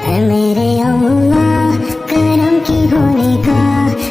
اے میرے اللہ کرم کی ہونے کا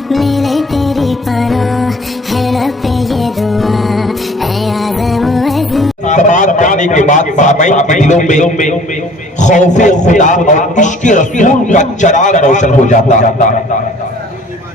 میرے تیری پناہ ہے رب یہ دعا اے آدم عزیز سماعت کرنے کے بعد سامعین کے دلوں میں خوف خدا اور عشق رسول کا چراغ روشن ہو جاتا.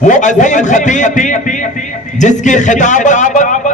وہ عظیم خطیب جس کی خطابت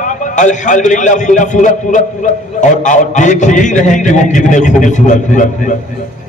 الحمدللہ خوبصورت اور آپ دیکھ ہی رہے کہ وہ کتنے خوبصورت ہیں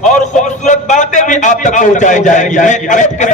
اور خوبصورت باتیں بھی آپ تک پہنچائی جائیں گی. میں عرب کے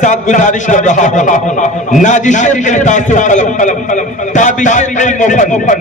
ساتھ گزارش کر رہا ہوں. ناجشیں کے تاثر قلم تابعین علم و فن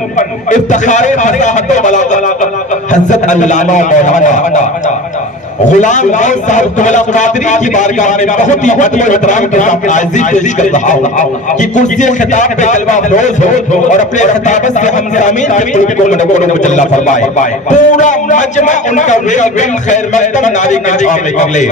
افتخار فصاحت و بلاغت حضرت علامہ مولانا غلام غوث صاحب قبلہ قادری کی بارگاہ میں بہت ہی ادب و احترام کے ساتھ عرضی پیش کر رہا ہوں کہ کرسی خطاب پہ کلمہ افروز ہو اور اپنے خطابت سے ہم سامعین کے قلوب کو منور و مجلہ فرمائے. پورا مجمع ان کا ویل خیر مقدم نعرے کے جھامے کر لے.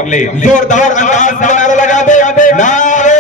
زوردار انداز سے نعرہ لگا دے نعرہ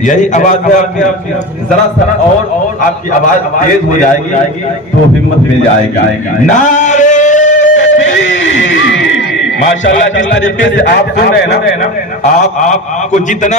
یہی آواز ہے آپ کی. ذرا اور آپ کی آواز تیز ہو جائے گی تو ہمت مل جائے گی. نعرہ ماشاءاللہ جس طریقے سے آپ سن رہے ہیں نا آپ کو جتنا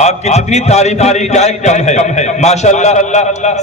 آپ کی جتنی تعریف کی جائے کم ہے. ماشاءاللہ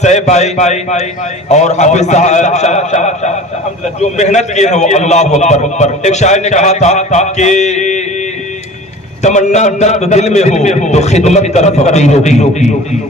صاحب بھائی اور حافظ صاحب جو محنت کی ہے وہ اللہ اکبر. ایک شاعر نے کہا تھا کہ تمنا درد دل میں ہو تو خدمت کر فقیروں کی.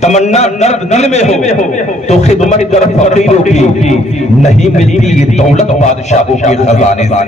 تمنا درد دل میں ہو تو خدمت کر فقیروں کی. نہیں ملتی یہ دولت بادشاہوں کے خزانے سے.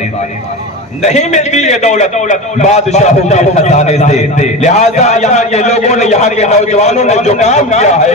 نہیں ملتی یہ دولت بادشاہوں کے خزانے سے. لہذا یہاں کے لوگوں نے یہاں کے نوجوانوں نے جو کام کیا ہے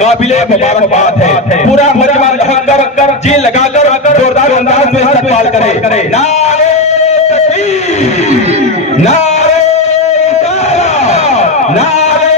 قابل مبارکباد ہے. پورا مجمع لہک کر جی لگا کر زوردار انداز میں استقبال کرے. نعرہ تکبیر نعرہ رسالت نعرہ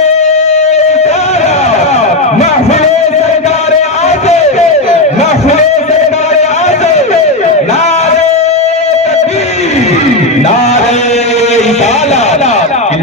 محفل سرکار آزے محفل سرکار آزے نعرہ تکبیر نعرہ رسالت.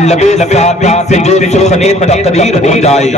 لبے ثابت سے جو سخنِ تقریر ہو جائے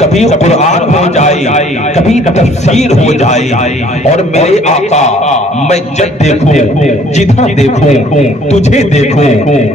کبھی قرآن ہو جائے کبھی تفسیر ہو جائے اور میرے آقا میں جب دیکھوں جدھر دیکھوں تجھے دیکھوں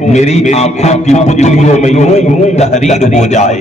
میری آنکھوں کی پتلیوں میں یوں تحریر ہو جائے.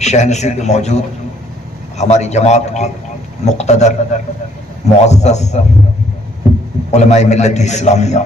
شہ نصیب میں موجود ہماری جماعت کے مقتدر معزز علماء ملت اسلامیہ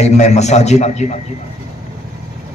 ائمہ مساجد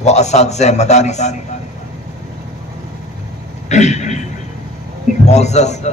و اساتذہ مدارس معزز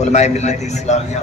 علماء ملت اسلامیہ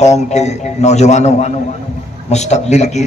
قوم کے نوجوانوں مستقبل کی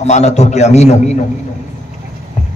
امانتوں کے امینوں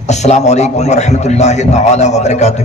السلام علیکم ورحمۃ اللہ تعالی وبرکاتہ.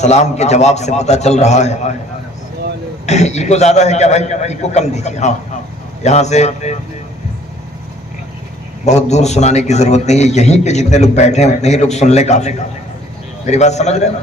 سلام کے جواب سے پتہ چل رہا ہے ایکو زیادہ ہے کیا بھائی؟ ایکو کم دیجیے. ہاں یہاں سے بہت دور سنانے کی ضرورت نہیں ہے. یہیں پہ جتنے لوگ بیٹھے ہیں اتنے ہی لوگ سن لے کافی. میری بات سمجھ رہے ہیں نا؟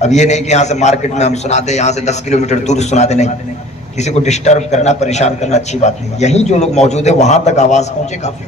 اب یہ نہیں کہ یہاں سے مارکیٹ میں ہم سنا دیں یہاں سے 10 کلومیٹر دور سنا دیں. نہیں, کسی کو ڈسٹرب کرنا پریشان کرنا اچھی بات نہیں. یہیں جو لوگ موجود ہیں وہاں تک آواز پہنچے کافی.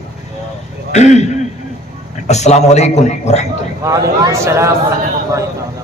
السلام علیکم ورحمۃ اللہ. وعلیکم السلام ورحمۃ اللہ.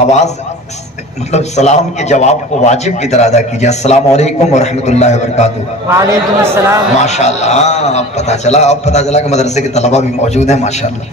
آواز مطلب سلام کے جواب کو واجب کی طرح ادا کیجیے. السلام علیکم ورحمۃ اللہ وبرکاتہ. وعلیکم السلام. ماشاءاللہ اب پتہ چلا کہ مدرسے کے طلبہ بھی موجود ہیں ماشاءاللہ.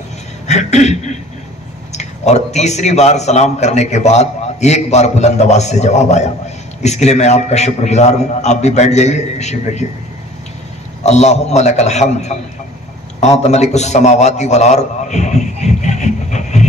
اور تیسری بار سلام کرنے کے بعد ایک بار بلند آواز سے جواب آیا. اس کے لیے میں آپ کا شکر گزار ہوں. آپ بھی بیٹھ جائیے تشریف رکھیے. اللہم لک الحمد انت ملک السماوات والارض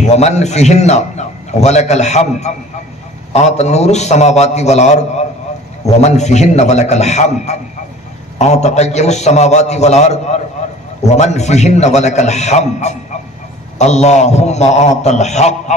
ومن فیہن ولک الحمد انت نور السماوات والارض ومن فیہن ولک الحمد انت قیم السماوات والارض ومن فيهن ولك الحمد اللهم أعط الحق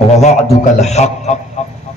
ووعدك الحق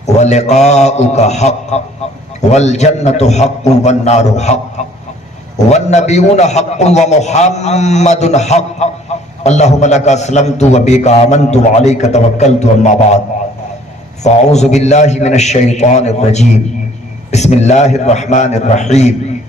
ولقاؤك حق والجنة حق والنار حق والنبيون حق ومحمد حق اللهم لك أسلمت وبك آمنت وعليك توكلت أما بعد فأعوذ بالله من الشيطان الرجيم بسم الله الرحمن الرحيم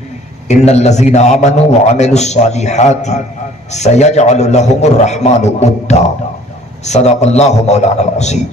إن الذين آمنوا وعملوا الصالحات سيجعل لهم الرحمن ودا صدق الله مولانا العظيم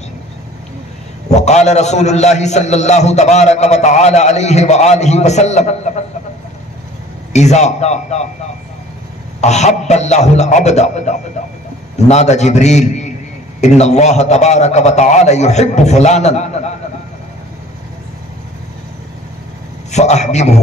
وقال رسول الله صلى الله تبارك وتعالى عليه وآله وسلم إذا أحب الله العبد نادى جبريل إن الله تبارك وتعالى يحب فلانا فأحببه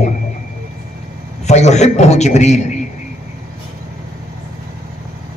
فيحبه جبريل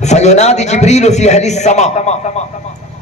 فينادي جبريل في أهل السماء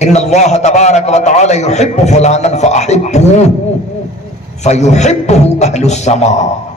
إن الله تبارك وتعالى يحب فلانا فأحبه فيحبه أهل السماء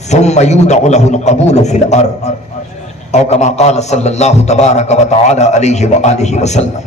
ثم يودع له القبول في الأرض أو كما قال صلى الله تبارك وتعالى عليه وآله وسلم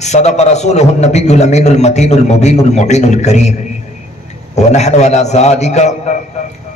صدق رسوله النبي الأمين المتين المبين المعين الكريم ونحن على ذلك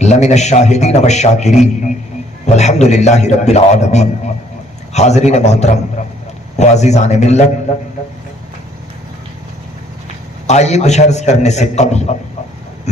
لمن الشاهدين والشاکرین والحمد للہ رب العالمین. حاضرین محترم و عزیزان ملت، آئیے کچھ عرض کرنے سے قبل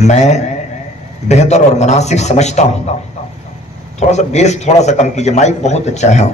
میں بہتر اور مناسب سمجھتا ہوں تھوڑا سا بیس تھوڑا سا کم کیجئے، مائک بہت اچھا ہے،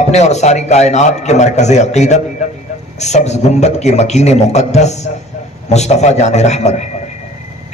اپنے اور ساری کائنات کے مرکز عقیدت سبز گنبد کے مکین مقدس مصطفیٰ جان رحمت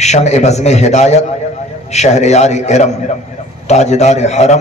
شمع بزم ہدایت شہریار ارم تاجدار حرم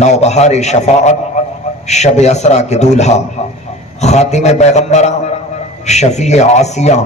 نوبہار شفاعت شب اسرا کے دولہا خاتم پیغمبراں شفیع عاصیاں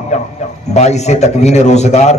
باعث تکوین روزگار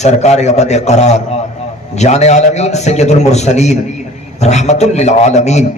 سرکار ابد قرار جان عالمین سید المرسلین رحمت للعالمین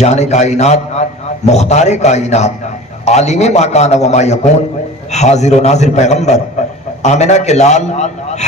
جان کائنات مختار کائنات عالم ما کان و ما یکون حاضر و ناظر پیغمبر آمنہ کے لال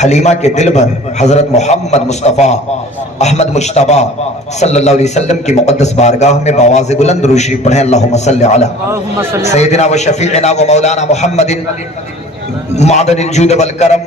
حلیمہ کے دلبر حضرت محمد مصطفیٰ احمد مجتبیٰ صلی اللہ علیہ وسلم کی مقدس بارگاہ میں بآواز بلند درود شریف پڑھیں اللہم صلی علی سیدنا و شفیعنا و مولانا محمد معدن الجود والکرم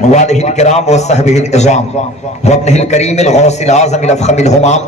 والہ الکرام و صحبہ العظام و ابنہ الکریم الغوث العظم الافخم الہمام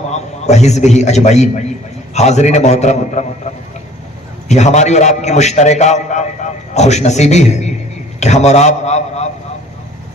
و حزبہ اجمعین. حاضرین محترم، یہ ہماری اور آپ کی مشترکہ خوش نصیبی ہے کہ ہم اور آپ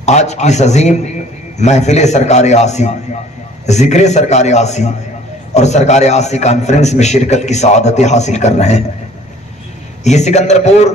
آج کی اس عظیم محفل سرکار آسی، ذکر سرکار آسی اور سرکار آسی کانفرنس میں شرکت کی سعادت حاصل کر رہے ہیں. یہ سکندر پور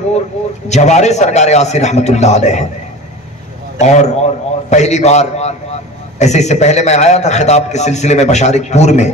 جوار سرکار آسی رحمت اللہ علیہ ہے، اور پہلی بار ایسے اس سے پہلے میں آیا تھا خطاب کے سلسلے میں بشارک پور میں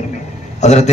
حضرت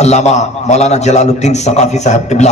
علامہ مولانا جلال الدین ثقافی صاحب قبلہ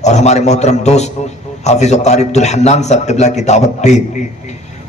اور ہمارے محترم دوست حافظ و قاری عبدالحنان صاحب قبلہ کی دعوت پہ،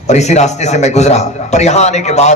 اور اسی راستے سے میں گزرا. پر یہاں آنے کے بعد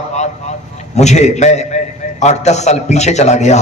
میں 8-10 سال پیچھے چلا گیا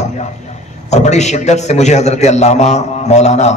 اور بڑی شدت سے مجھے حضرت علامہ مولانا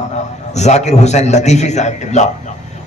ذاکر حسین لطیفی صاحب قبلہ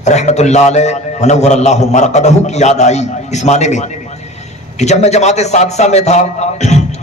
رحمت اللہ علیہ ونور اللہ مرقدہ کی یاد آئی اس معنی میں کہ جب میں جماعت سادسہ میں تھا،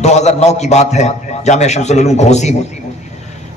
2009 کی بات ہے، جامعہ شمس العلوم گھوسی میں،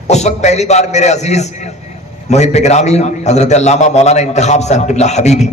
اس وقت پہلی بار میرے عزیز محب گرامی حضرت علامہ مولانا انتخاب صاحب قبلہ حبیبی،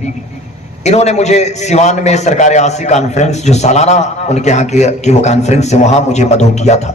انہوں نے مجھے سیوان میں سرکار آسی کانفرنس جو سالانہ ان کے ہاں کی وہ کانفرنس سے وہاں مجھے مدعو کیا تھا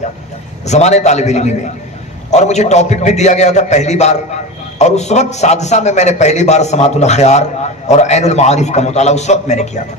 زمانے طالب علمی میں، اور مجھے ٹاپک بھی دیا گیا تھا پہلی بار. اور اس وقت سادسہ میں نے پہلی بار سماعت الاخیار اور عین المعارف کا مطالعہ اس وقت میں نے کیا تھا.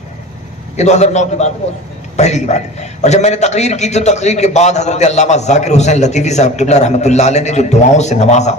یہ 2009 کی بات ہے، پہلی کی بات ہے. اور جب میں نے تقریر کی تو تقریر کے بعد حضرت علامہ ذاکر حسین لطیفی صاحب قبلہ رحمت اللہ علیہ نے جو دعاؤں سے نوازا،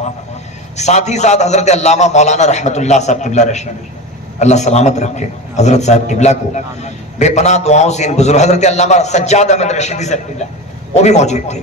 ساتھ ہی ساتھ حضرت علامہ مولانا رحمت اللہ صاحب قبلہ رشید، اللہ سلامت رکھے حضرت صاحب قبلہ کو، بے پناہ دعاؤں سے ان بزرگ، حضرت علامہ سجاد احمد رشیدی صاحب قبلہ وہ بھی موجود تھے،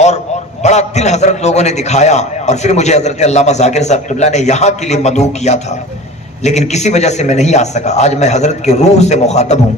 اور بڑا دل حضرت لوگوں نے دکھایا. اور پھر مجھے حضرت علامہ ذاکر صاحب قبلہ نے یہاں کے لیے مدعو کیا تھا، لیکن کسی وجہ سے میں نہیں آ سکا. آج میں حضرت کے روح سے مخاطب ہوں،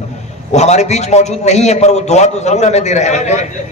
وہ ہمارے بیچ موجود نہیں ہے، پر وہ دعا تو ضرور ہمیں دے رہے ہوں گے،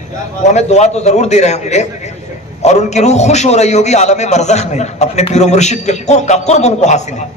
وہ ہمیں دعا تو ضرور دے رہے ہوں گے، اور ان کی روح خوش ہو رہی ہوگی عالم برزخ میں. اپنے پیر و مرشد کے قرب ان کو حاصل ہے،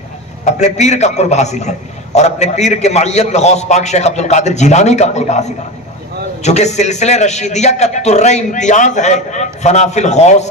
اپنے پیر کا قرب حاصل ہے، اور اپنے پیر کے معیت میں غوث پاک شیخ عبد القادر جیلانی کا قرب حاصل ہے. چونکہ سلسلے رشیدیہ کا ترہ امتیاز ہے فنا فی الغوث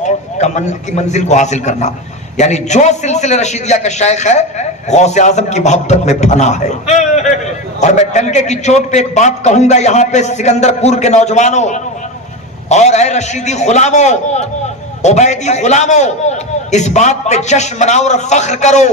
کی منزل کو حاصل کرنا، یعنی جو سلسلے رشیدیہ کا شیخ ہے غوث اعظم کی محبت میں فنا ہے۔ اور میں ڈنکے کی چوٹ پہ ایک بات کہوں گا یہاں پہ سکندر پور کے نوجوانوں اور اے رشیدی غلاموں، عبیدی غلاموں، اس بات پہ جشن مناؤ اور فخر کرو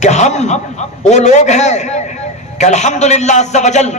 کہ ہم وہ لوگ ہیں کہ الحمدللہ عز و جل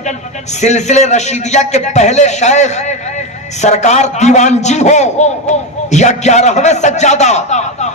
سلسلے رشیدیہ کے پہلے شیخ سرکار دیوان جی ہو یا 11ویں سجادہ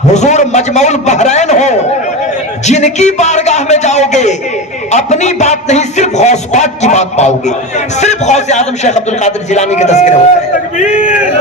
حضور مجمع البحرین ہو، جن کی بارگاہ میں جاؤ گے اپنی بات نہیں صرف غوث پاک کی بات پاؤ گے، صرف غوث اعظم شیخ عبد القادر جیلانی کے تذکرے ہوتے ہیں۔ تکبیر،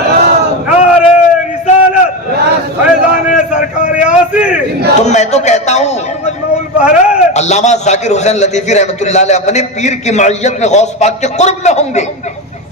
نعرہ رسالت، فیضان سرکار آسی۔ تو میں تو کہتا ہوں مجمع البحرین، علامہ ذاکر حسین لطیفی رحمۃ اللہ علیہ اپنے پیر کی معیت میں غوث پاک کے قرب میں ہوں گے۔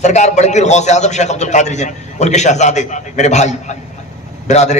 سرکار بڑے پیر غوث اعظم شیخ عبد القادر جی، ان کے شہزادے میرے بھائی برادر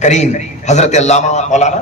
کریم حضرت علامہ مولانا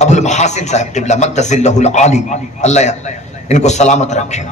ابو المحاسن صاحب قبلہ مقدس اللہ العالی، اللہ ان کو سلامت رکھے۔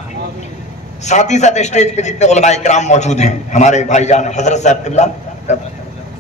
ساتھ ہی ساتھ اسٹیج پہ جتنے علماء کرام موجود ہیں، ہمارے بھائی جان حضرت صاحب قبلہ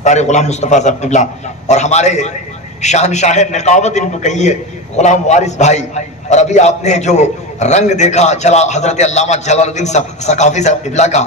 سارے غلام مصطفیٰ صاحب قبلہ، اور ہمارے شہنشاہ نقاوت ان کو کہیے غلام وارث بھائی، اور ابھی آپ نے جو رنگ دیکھا چلا حضرت علامہ جلال الدین ثقافی صاحب قبلہ کا،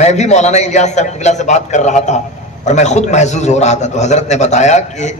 میں بھی مولانا الیاس صاحب قبلہ سے بات کر رہا تھا اور میں خود محظوظ ہو رہا تھا، تو حضرت نے بتایا کہ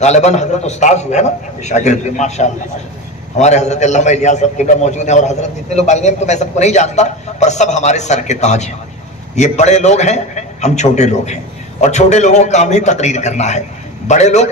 غالباً حضرت استاد ہوئے نا شاگرد، ماشاءاللہ ہمارے حضرت علامہ الیاس صاحب قبلہ موجود ہیں، اور حضرت جتنے لوگ آئے ہیں تو میں سب کو نہیں جانتا پر سب ہمارے سر کے تاج ہیں۔ یہ بڑے لوگ ہیں، ہم چھوٹے لوگ ہیں، اور چھوٹے لوگوں کا کام ہی تقریر کرنا ہے، بڑے لوگ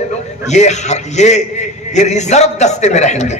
یہ ریزرو دستے میں رہیں گے،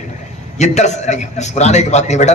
یہ درس نہیں مسکرانے کی بات نہیں بیٹا،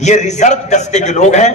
یہ ریزرو دستے کے لوگ ہیں،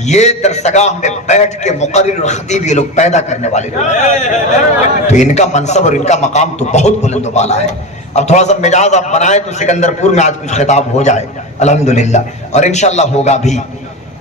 یہ درسگاہ میں بیٹھ کے مقرر اور خطیب یہ لوگ پیدا کرنے والے لوگ ہیں، تو ان کا منصب اور ان کا مقام تو بہت بلند و بالا ہے۔ اب تھوڑا سا مجاز آپ بنائیں تو سکندر پور میں آج کچھ خطاب ہو جائے الحمدللہ، اور انشاءاللہ ہوگا بھی،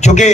چونکہ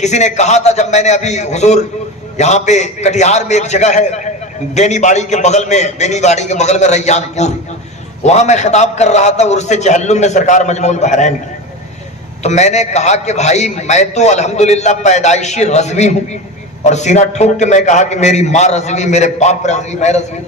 کسی نے کہا تھا جب میں نے ابھی حضور یہاں پہ کٹیہار میں ایک جگہ ہے بینی باڑی کے بغل میں ریان پور، وہاں میں خطاب کر رہا تھا عرس چہلم میں سرکار مجمع البحرین کی، تو میں نے کہا کہ بھائی میں تو الحمدللہ پیدائشی رضوی ہوں، اور سینہ ٹھوک کے میں کہا کہ میری ماں رضوی، میرے باپ رضوی، میں رضوی۔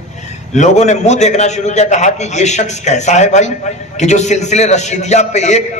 لوگوں نے منہ دیکھنا شروع کیا، کہا کہ یہ شخص کیسا ہے بھائی کہ جو سلسلے رشیدیہ پہ ایک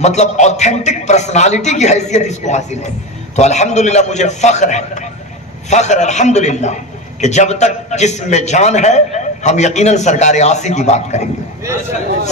مطلب اوتھینٹک پرسنالٹی کی حیثیت اس کو حاصل ہے۔ تو الحمدللہ مجھے فخر الحمدللہ کہ جب تک جسم میں جان ہے ہم یقیناً سرکار آسی کی بات کریں گے،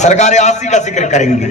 سرکار آسی کا ذکر کریں گے،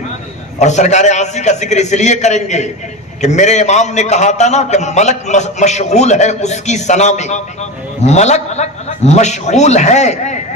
اور سرکار آسی کا ذکر اس لیے کریں گے کہ میرے امام نے کہا تھا نا کہ ملک مشغول ہے اس کی ثنا میں، ملک مشغول ہے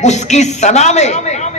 اس کی ثنا میں،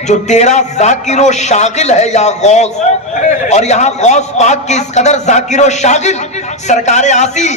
جو تیرا ذاکر و شاغل ہے یا غوث، اور یہاں غوث پاک کی اس قدر ذاکر و شاغل سرکار آسی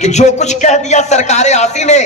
کہ جو کچھ کہہ دیا سرکار آسی نے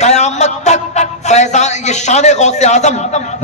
قیامت تک فیضان یہ شان غوث اعظم،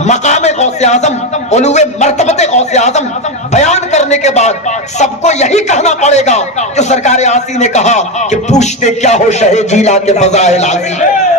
مقام غوث اعظم، علو مرتبت غوث اعظم بیان کرنے کے بعد سب کو یہی کہنا پڑے گا کہ سرکار آسی نے کہا کہ پوچھتے کیا ہو شہ جیلا کے فضائل آسی،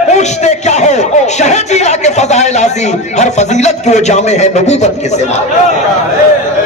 پوچھتے کیا ہو شہ جیلا کے فضائل آسی، ہر فضیلت کی وہ جامع ہے نبوت کے سوا۔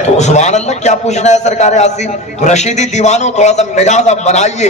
تو سبحان اللہ کیا پوچھنا ہے سرکار آسی؟ تو رشیدی دیوانوں تھوڑا سا مجاز آپ بنائیے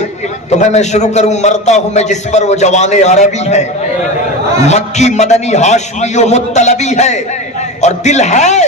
تو میں شروع کروں، مرتا ہوں میں جس پر وہ جوان عربی ہے، مکی مدنی ہاشمی و مطلبی ہے، اور دل ہے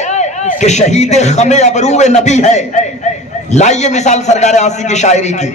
کہ شہید خم ابرو نبی ہے۔ لائیے مثال سرکار آسی کی شاعری کی،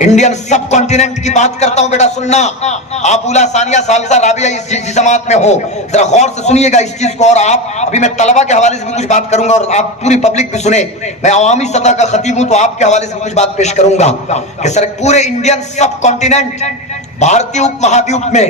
انڈین سب کانٹیننٹ کی بات کرتا ہوں بیٹا سننا، آپ اولا ثانیہ ثالثہ رابعہ اس جماعت میں ہو، ذرا غور سے سنیے گا اس چیز کو، اور آپ ابھی میں طلبہ کے حوالے سے بھی کچھ بات کروں گا اور آپ پوری پبلک بھی سنیں، میں عوامی سطح کا خطیب ہوں تو آپ کے حوالے سے بھی کچھ بات پیش کروں گا کہ سر پورے انڈین سب کانٹیننٹ بھارتی اپ مہادیپ میں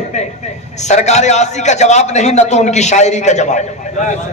سرکار آسی کا جواب نہیں نہ تو ان کی شاعری کا جواب،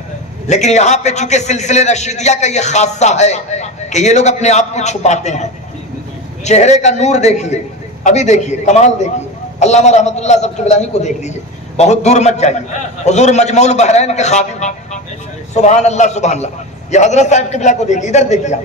لیکن یہاں پہ چونکہ سلسلے رشیدیہ کا یہ خاصہ ہے کہ یہ لوگ اپنے آپ کو چھپاتے ہیں، چہرے کا نور دیکھیے، ابھی دیکھیے کمال دیکھیے، علامہ رحمت اللہ صاحب قبلہ کو دیکھ لیجئے، بہت دور مت جائیے، حضور مجمع البحرین کے خادم، سبحان اللہ سبحان اللہ، یہ حضرت صاحب قبلہ کو دیکھیے، ادھر دیکھیے،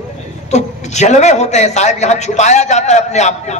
تو جلوے ہوتے ہیں صاحب، یہاں چھپایا جاتا ہے اپنے آپ کو۔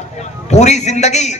پوری زندگی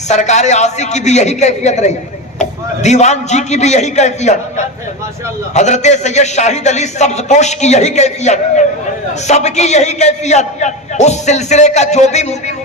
سرکار آسی کی بھی یہی کیفیت رہی، دیوان جی کی بھی یہی کیفیت، حضرت سید شاہد علی سبز پوش کی یہی کیفیت، سب کی یہی کیفیت، اس سلسلے کا جو بھی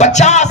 50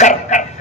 کر۔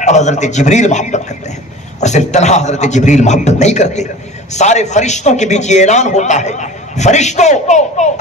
اب حضرت جبریل محبت کرتے ہیں، اور صرف تنہا حضرت جبریل محبت نہیں کرتے، سارے فرشتوں کے بیچ یہ اعلان ہوتا ہے، فرشتوں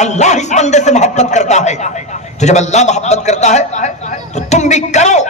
اللہ اس بندے سے محبت کرتا ہے۔ تو جب اللہ محبت کرتا ہے تو تم بھی کرو،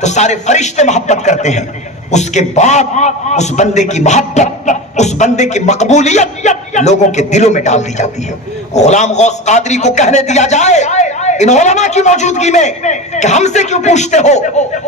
تو سارے فرشتے محبت کرتے ہیں۔ اس کے بعد اس بندے کی محبت، اس بندے کی مقبولیت لوگوں کے دلوں میں ڈال دی جاتی ہے۔ غلام غوث قادری کو کہنے دیا جائے ان علماء کی موجودگی میں کہ ہم سے کیوں پوچھتے ہو،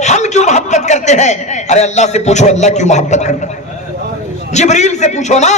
ہم کیوں محبت کرتے ہیں؟ ارے اللہ سے پوچھو اللہ کیوں محبت کرتا ہے، جبریل سے پوچھو نا،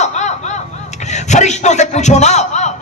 فرشتوں سے پوچھو نا۔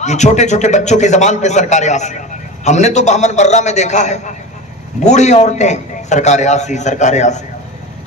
یہ چھوٹے چھوٹے بچوں کی زبان پہ سرکار آسی، ہم نے تو بہمن برہ میں دیکھا ہے، بوڑھی عورتیں سرکار آسی سرکار آسی۔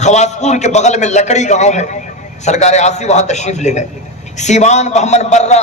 خواسپور کے بغل میں لکڑی گاؤں ہے، سرکار آسی وہاں تشریف لے گئے۔ سیوان، بہمن برہ،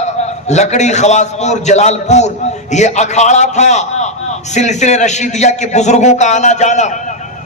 لکڑی، خواسپور، جلال پور، یہ اکھاڑا تھا سلسلے رشیدیہ کے بزرگوں کا آنا جانا،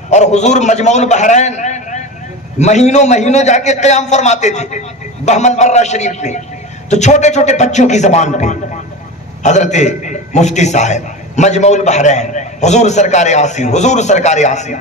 اور حضور مجمع البحرین مہینوں مہینوں جا کے قیام فرماتے تھے بہمن برہ شریف میں۔ تو چھوٹے چھوٹے بچوں کی زبان پہ حضرت مفتی صاحب، مجمع البحرین، حضور سرکار آسی، حضور سرکار آسی۔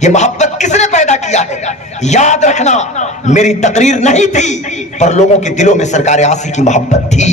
یہ محبت کس نے پیدا کیا ہے؟ یاد رکھنا، میری تقریر نہیں تھی پر لوگوں کے دلوں میں سرکار آسی کی محبت تھی۔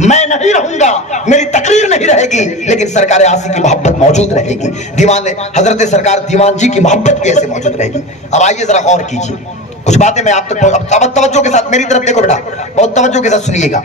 میں نہیں رہوں گا، میری تقریر نہیں رہے گی، لیکن سرکار آسی کی محبت موجود رہے گی۔ دیوان حضرت سرکار دیوان جی کی محبت بھی ایسے موجود رہے گی۔ اب آئیے ذرا غور کیجیے، کچھ باتیں میں آپ تک اب توجہ کے ساتھ میری طرف دیکھو بیٹا، بہت توجہ کے ساتھ سنیے گا۔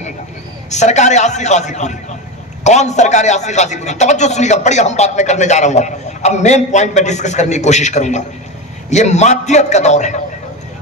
سرکار آسی غازی پوری، کون سرکار آسی غازی پوری؟ توجہ سنیے گا، بڑی اہم بات میں کرنے جا رہا ہوں۔ اب مین پوائنٹ میں ڈسکس کرنے کی کوشش کروں گا۔ یہ مادیت کا دور ہے،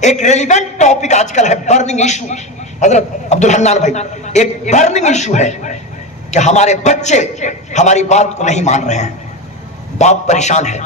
ایک ریلیونٹ ٹاپک آج کل ہے، برننگ ایشو۔ حضرت عبدالحنان بھائی، ایک برننگ ایشو ہے کہ ہمارے بچے ہماری بات کو نہیں مان رہے ہیں، باپ پریشان ہے۔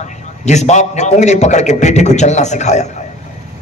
جس باپ نے انگلی پکڑ کے بیٹے کو چلنا سکھایا،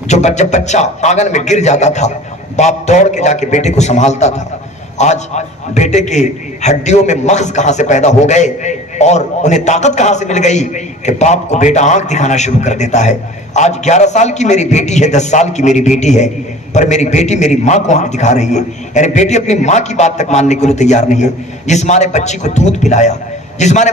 جب بچہ آنگن میں گر جاتا تھا باپ دوڑ کے جا کے بیٹے کو سنبھالتا تھا، آج بیٹے کے ہڈیوں میں مغز کہاں سے پیدا ہو گئے اور انہیں طاقت کہاں سے مل گئی کہ باپ کو بیٹا آنکھ دکھانا شروع کر دیتا ہے۔ آج 11 سال کی میری بیٹی ہے، 10 سال کی میری بیٹی ہے، پر میری بیٹی میری ماں کو آنکھ دکھا رہی ہے، یعنی بیٹی اپنی ماں کی بات تک ماننے کے لیے تیار نہیں ہے۔ جس ماں نے بچی کو دودھ پلایا، جس ماں نے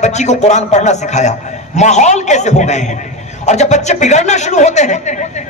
بچی کو قرآن پڑھنا سکھایا، ماحول کیسے ہو گئے ہیں۔ اور جب بچے بگڑنا شروع ہوتے ہیں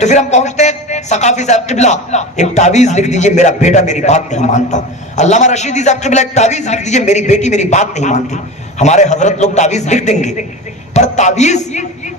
تو پھر ہم پہنچتے ہیں ثقافی صاحب قبلہ ایک تعویذ لکھ دیجئے میرا بیٹا میری بات نہیں مانتا، علامہ رشیدی صاحب قبلہ ایک تعویذ لکھ دیجئے میری بیٹی میری بات نہیں مانتی۔ ہمارے حضرت لوگ تعویذ لکھ دیں گے، پر تعویذ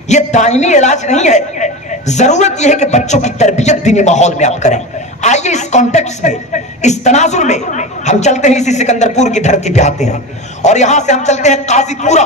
یہ دائمی علاج نہیں ہے۔ ضرورت یہ ہے کہ بچوں کی تربیت دینی ماحول میں آپ کریں۔ آئیے اس کانٹیکس میں، اس تناظر میں ہم چلتے ہیں، اسی سکندر پور کی دھرتی پہ آتے ہیں، اور یہاں سے ہم چلتے ہیں قاضی پورہ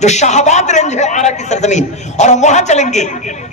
جو شاہباد رینج ہے آرا کی سرزمین، اور ہم وہاں چلیں گے۔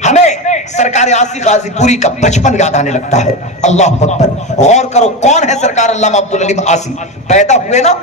ہمیں سرکار آسی غازی پوری کا بچپن یاد آنے لگتا ہے۔ اللہ اکبر، غور کرو کون ہے سرکار علامہ عبدالعلیم آسی۔ پیدا ہوئے نا،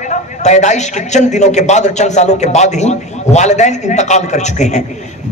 پیدائش کے چند دنوں کے بعد اور چند سالوں کے بعد ہی والدین انتقال کر چکے ہیں،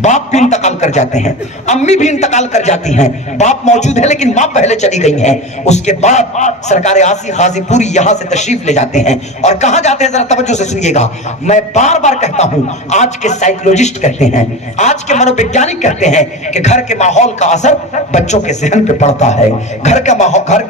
باپ بھی انتقال کر جاتے ہیں، امی بھی انتقال کر جاتی ہیں، باپ موجود ہے لیکن ماں پہلے چلی گئی ہیں۔ اس کے بعد سرکار آسی غازی پوری یہاں سے تشریف لے جاتے ہیں، اور کہاں جاتے ہیں ذرا توجہ سے سنیے گا۔ میں بار بار کہتا ہوں، آج کے سائیکولوجسٹ کہتے ہیں، آج کے منووگیانک کہتے ہیں کہ گھر کے ماحول کا اثر بچوں کے ذہن پہ پڑتا ہے۔ گھر کے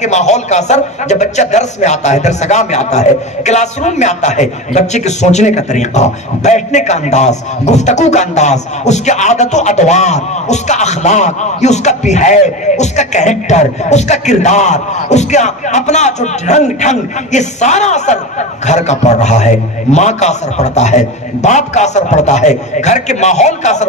ماحول کا اثر جب بچہ درس میں آتا ہے، درسگاہ میں آتا ہے، کلاس روم میں آتا ہے، بچے کے سوچنے کا طریقہ، بیٹھنے کا انداز، گفتگو کا انداز، اس کے عادت و ادوار، اس کا اخلاق، یہ اس کا بیہیو، اس کا کیریکٹر، اس کا کردار، اس کا اپنا جو رنگ ڈھنگ، یہ سارا اثر گھر کا پڑ رہا ہے۔ ماں کا اثر پڑتا ہے، باپ کا اثر پڑتا ہے، گھر کے ماحول کا اثر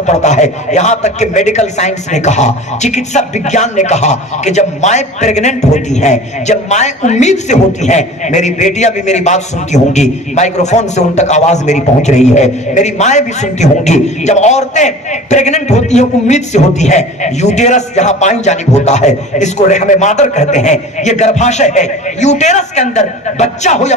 پڑتا ہے۔ یہاں تک کہ میڈیکل سائنس نے کہا، چکتسا وگیان نے کہا کہ جب مائیں پریگننٹ ہوتی ہیں، جب مائیں امید سے ہوتی ہیں، میری بیٹیاں بھی میری بات سنتی ہوں گی، مائکروفون سے ان تک آواز میری پہنچ رہی ہے، میری مائیں بھی سنتی ہوں گی، جب عورتیں پریگننٹ ہوتی ہیں امید سے ہوتی ہیں، یوٹیرس یہاں بائیں جانب ہوتا ہے، اس کو رحم مادر کہتے ہیں، یہ گربھاشے ہے۔ یوٹیرس کے اندر بچہ ہو یا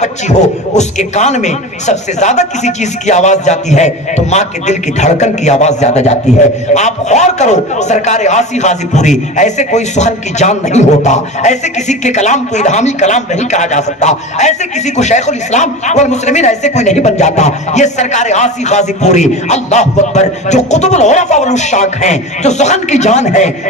بچی ہو، اس کے کان میں سب سے زیادہ کسی چیز کی آواز جاتی ہے تو ماں کے دل کی دھڑکن کی آواز زیادہ جاتی ہے۔ آپ غور کرو سرکار آسی غازی پوری، ایسے کوئی سخن کی جان نہیں ہوتا، ایسے کسی کے کلام کو الہامی کلام نہیں کہا جا سکتا، ایسے کسی کو شیخ الاسلام والمسلمین ایسے کوئی نہیں بن جاتا۔ یہ سرکار آسی غازی پوری اللہ اکبر جو قطب العرفاء والعشاق ہیں، جو سخن کی جان ہے،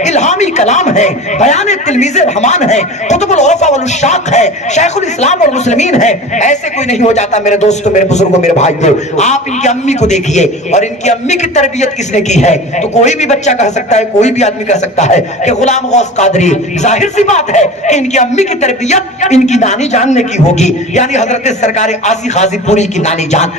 الہامی کلام ہے، بیان تلمیذ رحمان ہے، قطب العرفاء والعشاق ہے، شیخ الاسلام والمسلمین ہے، ایسے کوئی نہیں ہو جاتا۔ میرے دوستو، میرے بزرگوں، میرے بھائیوں، آپ ان کی امی کو دیکھیے اور ان کی امی کی تربیت کس نے کی ہے؟ تو کوئی بھی بچہ کہہ سکتا ہے، کوئی بھی آدمی کہہ سکتا ہے کہ غلام غوث قادری، ظاہر سی بات ہے کہ ان کی امی کی تربیت ان کی نانی جان نے کی ہوگی، یعنی حضرت سرکار آسی غازی پوری کی نانی جان۔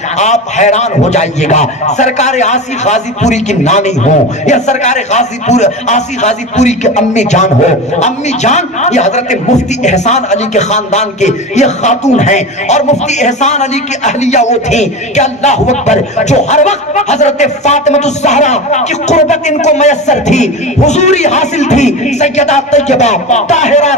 آپ حیران ہو جائیے گا، سرکار آسی غازی پوری کی نانی ہو یا سرکار آسی غازی پوری کی امی جان ہو، امی جان یہ حضرت مفتی احسان علی کے خاندان کے یہ خاتون ہیں، اور مفتی احسان علی کی اہلیہ وہ تھیں کہ اللہ اکبر جو ہر وقت حضرت فاطمہ الزہرا کی قربت ان کو میسر تھی، حضوری حاصل تھی۔ سیدہ طیبہ طاہرہ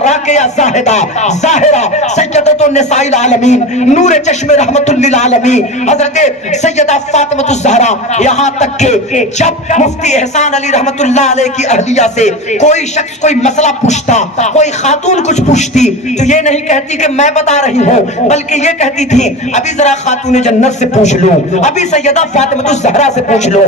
راقیہ زاہدہ ظاہرہ سیدۃ النساء العالمین نور چشم رحمت للعالمین حضرت سیدہ فاطمہ الزہرا، یہاں تک کہ جب مفتی احسان علی رحمت اللہ علیہ کی اہلیہ سے کوئی شخص کوئی مسئلہ پوچھتا، کوئی خاتون کچھ پوچھتی، تو یہ نہیں کہتی کہ میں بتا رہی ہوں، بلکہ یہ کہتی تھی ابھی ذرا خاتون جنت سے پوچھ لو، ابھی سیدہ فاطمہ الزہرا سے پوچھ لو،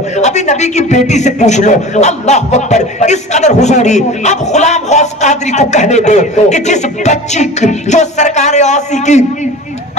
ابھی نبی کی بیٹی سے پوچھ لو۔ اللہ اکبر، اس قدر حضوری۔ اب غلام غوث قادری کو کہنے دے کہ جس بچی جو سرکار آسی کی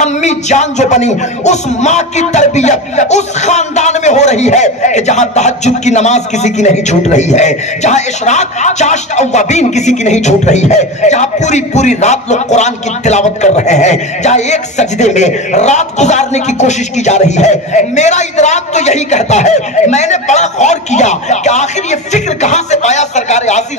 امی جان جو بنی، اس ماں کی تربیت اس خاندان میں ہو رہی ہے کہ جہاں تہجد کی نماز کسی کی نہیں چھوٹ رہی ہے، جہاں اشراق چاشت اوابین کسی کی نہیں چھوٹ رہی ہے، جہاں پوری پوری رات لوگ قرآن کی تلاوت کر رہے ہیں، جہاں ایک سجدے میں رات گزارنے کی کوشش کی جا رہی ہے۔ میرا ادراک تو یہی کہتا ہے، میں نے بڑا غور کیا کہ آخر یہ فکر کہاں سے پایا سرکار آسی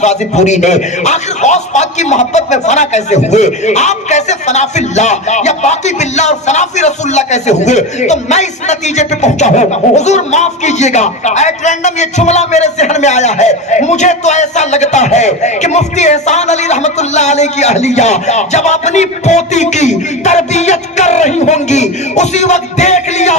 غازی پوری نے، آخر غوث پاک کی محبت میں فنا کیسے ہوئے، آپ کیسے فنا فی اللہ یا باقی باللہ اور فنا فی رسول اللہ کیسے ہوئے؟ تو میں اس نتیجے پہ پہنچا ہوں، حضور معاف کیجئے گا، ایٹ رینڈم یہ جملہ میرے ذہن میں آیا ہے، مجھے تو ایسا لگتا ہے کہ مفتی احسان علی رحمت اللہ علیہ کی اہلیہ جب اپنی پوتی کی تربیت کر رہی ہوں گی، اسی وقت دیکھ لیا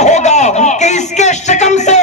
ہوگا کہ اس کے شکم سے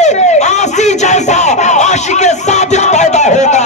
آسی جیسا عاشق صادق پیدا ہوگا،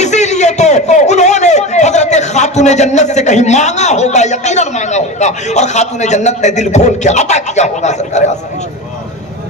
اسی لیے تو انہوں نے حضرت خاتون جنت سے کہیں مانگا ہوگا، یقیناً مانگا ہوگا، اور خاتون جنت نے دل کھول کے عطا کیا ہوگا سرکار آسی۔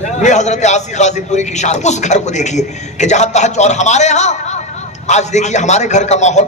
یہ حضرت آسی غازی پوری کی شان۔ اس گھر کو دیکھیے کہ جہاں تہجد، اور ہمارے ہاں آج دیکھیے ہمارے گھر کا ماحول،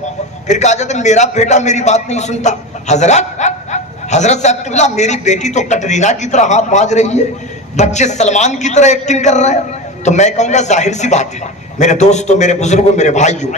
پھر کہا جاتا ہے میرا بیٹا میری بات نہیں سنتا۔ حضرت صاحب قبلہ میری بیٹی تو کٹرینا کی طرح ہاتھ بھاج رہی ہے، بچے سلمان کی طرح ایکٹنگ کر رہے ہیں، تو میں کہوں گا ظاہر سی بات ہے میرے دوستوں، میرے بزرگوں، میرے بھائیوں،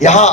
یہاں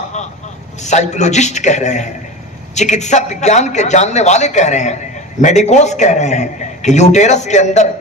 سائیکولوجسٹ کہہ رہے ہیں، چکتسا وگیان کے جاننے والے کہہ رہے ہیں، میڈیکوز کہہ رہے ہیں کہ یوٹیرس کے اندر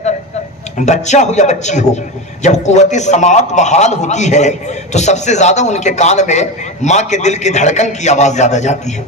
بچہ ہو یا بچی ہو، جب قوت سماعت بحال ہوتی ہے تو سب سے زیادہ ان کے کان میں ماں کے دل کی دھڑکن کی آواز زیادہ جاتی ہے۔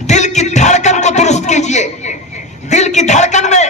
دل کی دھڑکن کو درست کیجئے، دل کی دھڑکن میں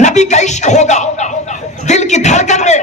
نبی کا عشق ہوگا، دل کی دھڑکن میں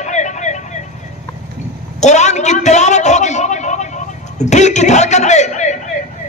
قرآن کی تلاوت ہوگی، دل کی دھڑکن میں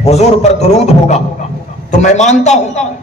حضور پر درود ہوگا، تو میں مانتا ہوں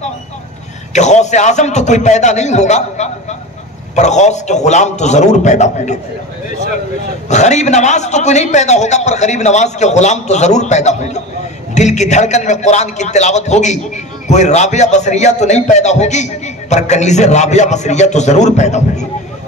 کہ غوث اعظم تو کوئی پیدا نہیں ہوگا، پر غوث کے غلام تو ضرور پیدا ہوں گے۔ غریب نواز تو کوئی نہیں پیدا ہوگا، پر غریب نواز کے غلام تو ضرور پیدا ہوں گے۔ دل کی دھڑکن میں قرآن کی تلاوت ہوگی، کوئی رابعہ بصریہ تو نہیں پیدا ہوگی، پر کنیز رابعہ بصریہ تو ضرور پیدا ہوگی۔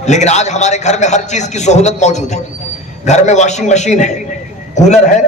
لیکن آج ہمارے گھر میں ہر چیز کی سہولت موجود ہے، گھر میں واشنگ مشین ہے، کولر ہے،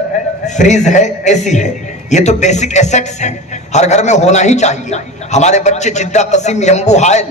فریز ہے، اے سی ہے، یہ تو بیسک ایسیٹس ہیں، ہر گھر میں ہونا ہی چاہیے۔ ہمارے بچے جدہ، قصیم، یمبو، حائل،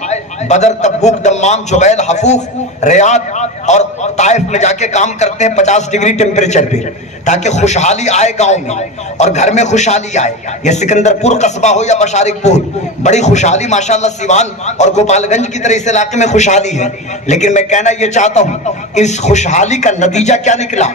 بدر، تبوک، دمام، جبیل، حفوف، ریاض اور طائف میں جا کے کام کرتے ہیں 50 ڈگری ٹیمپریچر پہ، تاکہ خوشحالی آئے گاؤں میں اور گھر میں خوشحالی آئے۔ یہ سکندر پور قصبہ ہو یا بشارک پور، بڑی خوشحالی ماشاءاللہ سیوان اور گوپال گنج کی طرح اس علاقے میں خوشحالی ہے۔ لیکن میں کہنا یہ چاہتا ہوں، اس خوشحالی کا نتیجہ کیا نکلا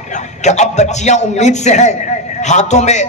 کہ اب بچیاں امید سے ہیں، ہاتھوں میں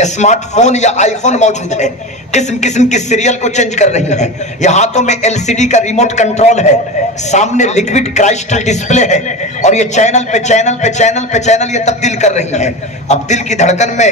اسمارٹ فون یا آئی فون موجود ہے، قسم قسم کی سیریل کو چینج کر رہی ہیں، یہ ہاتھوں میں ایل سی ڈی کا ریموٹ کنٹرول ہے، سامنے لیکوڈ کرائسٹل ڈسپلے ہے، اور یہ چینل پہ چینل پہ چینل پہ چینل یہ تبدیل کر رہی ہیں۔ اب دل کی دھڑکن میں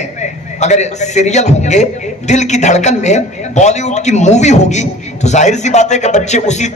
اگر سیریل ہوں گے، دل کی دھڑکن میں بالی ووڈ کی مووی ہوگی، تو ظاہر سی بات ہے کہ بچے اسی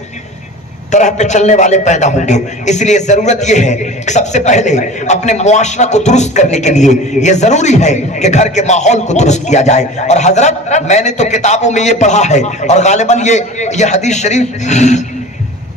طرح پہ چلنے والے پیدا ہوں گے. اس لیے ضرورت یہ ہے کہ سب سے پہلے اپنے معاشرہ کو درست کرنے کے لیے یہ ضروری ہے کہ گھر کے ماحول کو درست کیا جائے. اور حضرت میں نے تو کتابوں میں یہ پڑھا ہے اور غالباً یہ حدیث شریف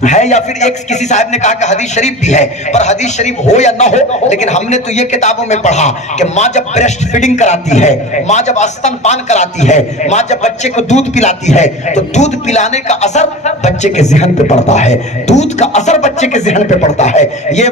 ہے یا پھر ایک کسی صاحب نے کہا کہ حدیث شریف بھی ہے, پر حدیث شریف ہو یا نہ ہو لیکن ہم نے تو یہ کتابوں میں پڑھا کہ ماں جب بریسٹ فیڈنگ کراتی ہے, ماں جب استن پان کراتی ہے, ماں جب بچے کو دودھ پلاتی ہے تو دودھ پلانے کا اثر بچے کے ذہن پہ پڑتا ہے, دودھ کا اثر بچے کے ذہن پہ پڑتا ہے. یہ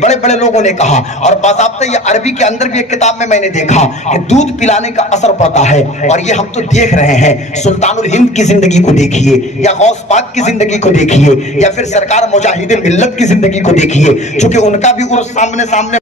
بڑے بڑے لوگوں نے کہا اور باضابطہ یہ عربی کے اندر بھی ایک کتاب میں نے دیکھا کہ دودھ پلانے کا اثر پڑتا ہے. اور یہ ہم تو دیکھ رہے ہیں, سلطان الہند کی زندگی کو دیکھیے یا غوث پاک کی زندگی کو دیکھیے یا پھر سرکار مجاہد ملت کی زندگی کو دیکھیے, چونکہ ان کا بھی عرص سامنے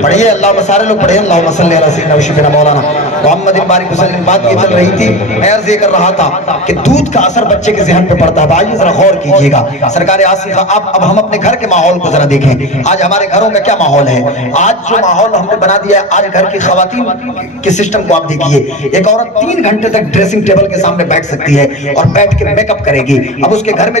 پڑھیے. اللہ سارے لوگ پڑھیے اللہم صلی علی سیدنا و شفیعنا مولانا محمد بارک وسلم. بات یہ چل رہی تھی, میں عرض یہ کر رہا تھا کہ دودھ کا اثر بچے کے ذہن پہ پڑتا ہے. بھائی ذرا غور کیجئے گا. سرکار آصف اب ہم اپنے گھر کے ماحول کو ذرا دیکھیں. آج ہمارے گھروں میں کیا ماحول ہے؟ آج جو ماحول ہم نے بنا دیا ہے, آج گھر کی خواتین کے سسٹم کو آپ دیکھیے. ایک عورت 3 گھنٹے تک ڈریسنگ ٹیبل کے سامنے بیٹھ سکتی ہے اور بیٹھ کے میک اپ کرے گی. اب اس کے گھر میں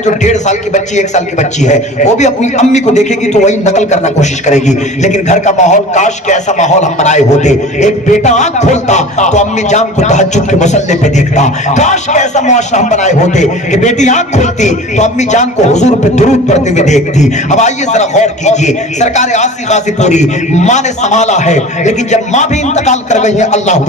جو 1.5 سال کی بچی 1 سال کی بچی ہے وہ بھی اپنی امی کو دیکھے گی تو وہی نقل کرنا کوشش کرے گی. لیکن گھر کا ماحول, کاش کہ ایسا ماحول ہم بنائے ہوتے. ایک بیٹا آنکھ کھولتا تو امی جان کو تہجد کے مصلی پہ دیکھتا. کاش کہ ایسا معاشرہ ہم بنائے ہوتے کہ بیٹی آنکھ کھولتی تو امی جان کو حضور پہ درود پڑھتے ہوئے دیکھتی. اب آئیے ذرا غور کیجئے, سرکار آسی غازی پوری ماں نے سنبھالا ہے, لیکن جب ماں بھی انتقال کر گئی ہے اللہ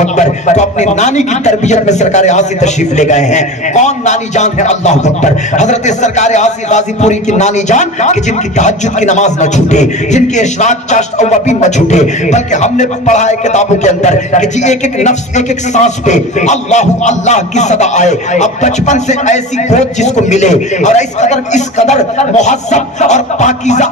اکبر تو اپنی نانی کی تربیت میں سرکار آسی تشریف لے گئے ہیں. کون نانی جان ہے؟ اللہ اکبر حضرت سرکار آسی غازی پوری کی نانی جان کہ جن کی تہجد کی نماز نہ چھوٹے, جن کی اشراق چاشت اوابین نہ چھوٹے, بلکہ ہم نے پڑھا ہے کتابوں کے اندر کہ جی ایک ایک نفس ایک ایک سانس پہ اللہ اللہ کی صدا آئے. اب بچپن سے ایسی گود جس کو ملے اور اس قدر مہذب اور پاکیزہ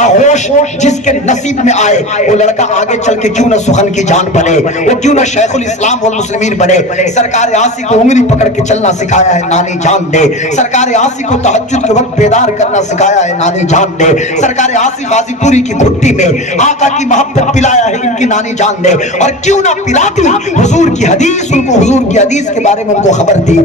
آغوش جس کے نصیب میں آئے, وہ لڑکا آگے چل کے کیوں نہ سخن کی جان بنے, وہ کیوں نہ شیخ الاسلام والمسلمین بنے. سرکار آسی کو انگلی پکڑ کے چلنا سکھایا ہے نانی جان نے. سرکار آسی کو تہجد کے وقت بیدار کرنا سکھایا ہے نانی جان نے. سرکار آسی غازی پوری کی گھٹی میں آقا کی محبت پلایا ہے ان کی نانی جان نے. اور کیوں نہ پلاتی, حضور کی حدیث ان کو, حضور کی حدیث کے بارے میں ان کو خبر تھی.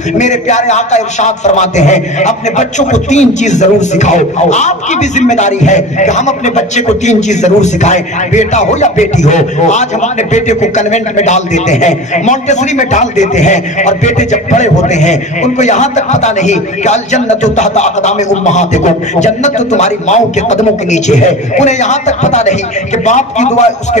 میرے پیارے آقا ارشاد فرماتے ہیں اپنے بچوں کو 3 چیز ضرور سکھاؤ. آپ کی بھی ذمہ داری ہے کہ ہم اپنے بچے کو 3 چیز ضرور سکھائیں, بیٹا ہو یا بیٹی ہو. آج ہم اپنے بیٹے کو کنوینٹ میں ڈال دیتے ہیں, مونٹیسری میں ڈال دیتے ہیں, اور بیٹے جب بڑے ہوتے ہیں ان کو یہاں تک پتا نہیں کہ الجنت تحت اقدام امہاتکم, جنت تو تمہاری ماؤں کے قدموں کے نیچے ہے. انہیں یہاں تک پتا نہیں کہ باپ کی دعا اس کے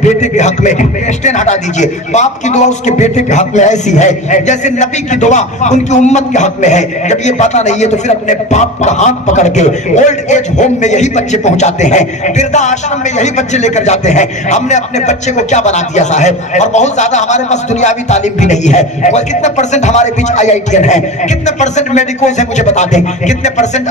بیٹے کے حق میں, اسٹین ہٹا دیجئے, باپ کی دعا اس کے بیٹے کے حق میں ایسی ہے جیسے نبی کی دعا ان کی امت کے حق میں ہے. جب یہ پتا نہیں ہے تو پھر اپنے باپ کا ہاتھ پکڑ کے اولڈ ایج ہوم میں یہی بچے پہنچاتے ہیں, وردھا آشرم میں یہی بچے لے کر جاتے ہیں. ہم نے اپنے بچے کو کیا بنا دیا صاحب, اور بہت زیادہ ہمارے پاس دنیاوی تعلیم بھی نہیں ہے. اور کتنے % ہمارے بیچ IITN ہیں, کتنے % میڈیکوز ہیں مجھے بتا دیں, کتنے %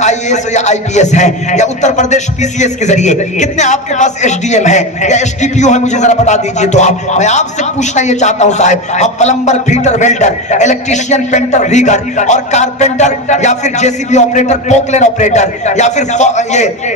IAS یا IPS ہیں, یا اتر پردیش PCS کے ذریعے کتنے آپ کے پاس SDM ہیں یا STPO ہیں, مجھے ذرا بتا دیجئے. تو میں آپ سے پوچھنا یہ چاہتا ہوں صاحب, اب پلمبر, فیٹر, ویلڈر, الیکٹریشین, پینٹر, ریگر اور کارپینٹر یا پھر JCB آپریٹر, پوکلین آپریٹر یا پھر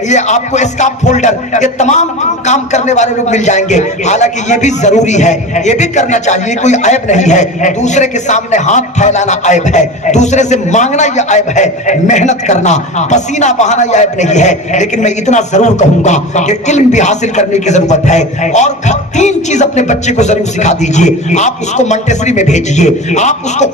یہ آپ کو اسکاپ فولڈر, یہ تمام کام کرنے والے لوگ مل جائیں گے. حالانکہ یہ بھی ضروری ہے, یہ بھی کرنا چاہیے, کوئی عیب نہیں ہے. دوسرے کے سامنے ہاتھ پھیلانا عیب ہے, دوسرے سے مانگنا یہ عیب ہے, محنت کرنا, پسینہ بہانا یہ عیب نہیں ہے. لیکن میں اتنا ضرور کہوں گا کہ علم بھی حاصل کرنے کی ضرورت ہے. اور 3 چیز اپنے بچے کو ضرور سکھا دیجئے. آپ اس کو منٹیسری میں بھیجئے, آپ اس کو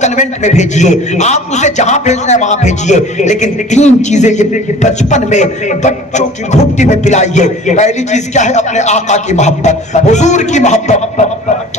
کنوینٹ میں بھیجئے, آپ اسے جہاں بھیجنا ہے وہاں بھیجئے, لیکن 3 چیزیں یہ بچپن میں بچوں کی گھٹی میں پلائیے. پہلی چیز کیا ہے؟ اپنے آقا کی محبت, حضور کی محبت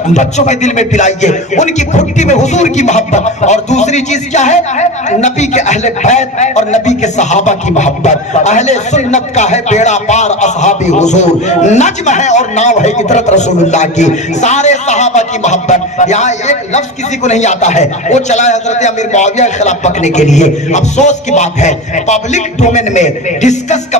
بچوں کے دل میں پلائیے, ان کی گھٹی میں حضور کی محبت. اور دوسری چیز کیا ہے؟ نبی کے اہل بیت اور نبی کے صحابہ کی محبت. اہل سنت کا ہے بیڑا پار اصحابی حضور, نجم ہے اور ناو ہے عطرت رسول اللہ کی, سارے صحابہ کی محبت. یہاں ایک لفظ کسی کو نہیں آتا ہے, وہ چلا ہے حضرت امیر معاویہ کے خلاف پکنے کے لیے. افسوس کی بات ہے پبلک ڈومین میں ڈسکس کا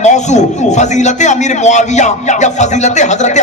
موضوع فضیلت امیر معاویہ یا فضیلت حضرت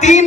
3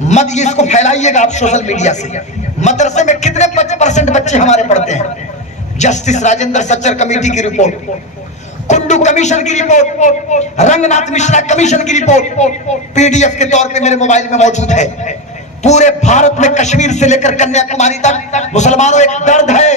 مت یہ اس کو پھیلائیے گا آپ سوشل میڈیا سے. مدرسے میں کتنے % بچے ہمارے پڑھتے ہیں؟ جسٹس راجندر سچر کمیٹی کی رپورٹ, کنڈو کمیشن کی رپورٹ, رنگ ناتھ مشرا کمیشن کی رپورٹ PDF کے طور پہ میرے موبائل میں موجود ہے. پورے بھارت میں کشمیر سے لے کر کنیا کماری تک مسلمانوں ایک درد ہے,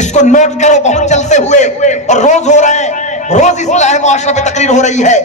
اس کو نوٹ کرو, بہت جلسے ہوئے اور روز ہو رہے ہیں, روز اصلاح معاشرہ پہ تقریر ہو رہی ہے,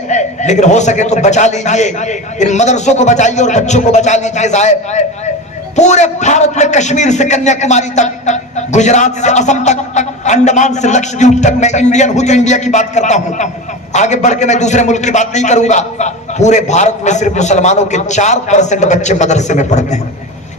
لیکن ہو سکے تو بچا لیجئے, ان مدرسوں کو بچائیے اور بچوں کو بچا لیجئے. صاحب پورے بھارت میں کشمیر سے کنیا کماری تک, گجرات سے اسم تک, انڈمان سے لکشدیپ تک, میں انڈین ہوں تو انڈیا کی بات کرتا ہوں, آگے بڑھ کے میں دوسرے ملک کی بات نہیں کروں گا. پورے بھارت میں صرف مسلمانوں کے 4% بچے مدرسے میں پڑھتے ہیں,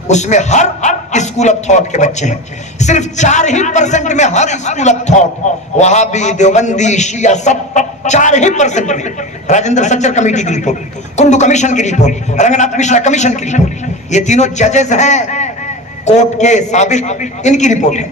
اس میں ہر اسکول آف تھاٹ کے بچے ہیں. صرف 4% میں ہر اسکول آف تھاٹ, وہابی, دیوبندی, شیعہ, سب 4% میں. راجندر سچر کمیٹی کی رپورٹ, کنڈو کمیشن کی رپورٹ, رنگناتھ مشرا کمیشن کی رپورٹ, یہ تینوں ججز ہیں کورٹ کے سابق, ان کی رپورٹ ہے.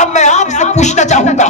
اب میں آپ سے پوچھنا چاہوں گا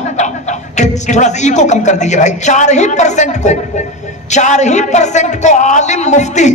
کہ تھوڑا سا ایکو کم کر دیجئے بھائی. 4% کو عالم, مفتی,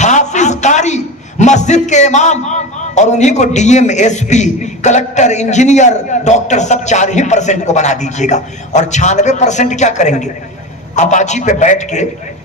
حافظ, قاری, مسجد کے امام, اور انہی کو DM, SP, collector, engineer, doctor, سب 4% کو بنا دیجئے گا. اور 96% کیا کریں گے؟ اپاچی پہ بیٹھ کے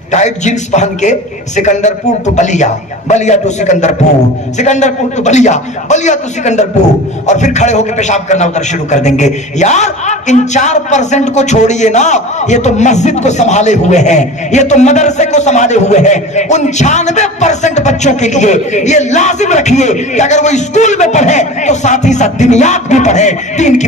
ٹائٹ جینس پہن کے Sikandarpur to Ballia, Ballia to Sikandarpur, Sikandarpur to Ballia, Ballia to Sikandarpur, اور پھر کھڑے ہو کے پیشاب کرنا ادھر شروع کر دیں گے. یار ان 4% کو چھوڑیے نا, یہ تو مسجد کو سنبھالے ہوئے ہیں, یہ تو مدرسے کو سنبھالے ہوئے ہیں. ان 96% بچوں کے لیے یہ لازم رکھیے کہ اگر وہ اسکول میں پڑھیں تو ساتھ ہی ساتھ دنیات بھی پڑھیں, دین کی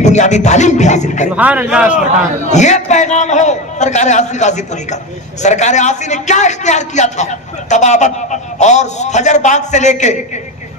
بنیادی تعلیم بھی حاصل کریں. سبحان اللہ, سبحان اللہ. یہ پیغام ہو سرکار عاصی غازی پوری کا. سرکار عاصی نے کیا اختیار کیا تھا؟ طبابت, اور فجر باغ سے لے کے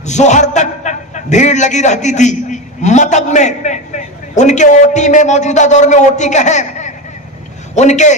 ظہر تک بھیڑ لگی رہتی تھی. مطب میں ان کے اوٹی میں, موجودہ دور میں اوٹی کہیں, ان کے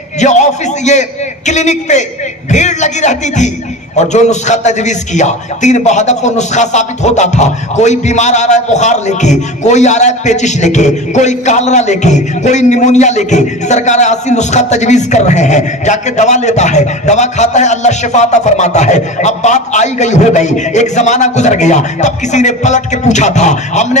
یہ آفس, یہ کلینک پہ بھیڑ لگی رہتی تھی. اور جو نسخہ تجویز کیا 3 بہدف وہ نسخہ ثابت ہوتا تھا. کوئی بیمار آ رہا ہے بخار لے کے, کوئی آ رہا ہے پیچش لے کے, کوئی کالرا لے کے, کوئی نیمونیا لے کے, سرکار عاصی نسخہ تجویز کر رہے ہیں. جا کے دوا لیتا ہے, دوا کھاتا ہے, اللہ شفا عطا فرماتا ہے. اب بات آئی گئی ہو گئی, ایک زمانہ گزر گیا, تب کسی نے پلٹ کے پوچھا تھا, ہم نے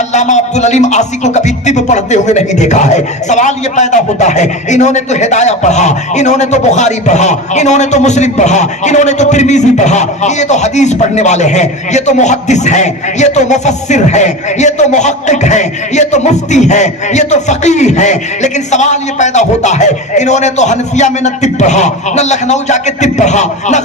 علامہ عبدالعلیم عاصی کو کبھی طب پڑھتے ہوئے نہیں دیکھا ہے. سوال یہ پیدا ہوتا ہے, انہوں نے تو ہدایہ پڑھا, انہوں نے تو بخاری پڑھا, انہوں نے تو مسلم پڑھا, انہوں نے تو ترمذی پڑھا, یہ تو حدیث پڑھنے والے ہیں, یہ تو محدث ہیں, یہ تو مفسر ہیں, یہ تو محقق ہیں, یہ تو مفتی ہیں, یہ تو فقیہ ہیں. لیکن سوال یہ پیدا ہوتا ہے, انہوں نے تو حنفیہ میں نہ طب پڑھا, نہ لکھنؤ جا کے طب پڑھا, نہ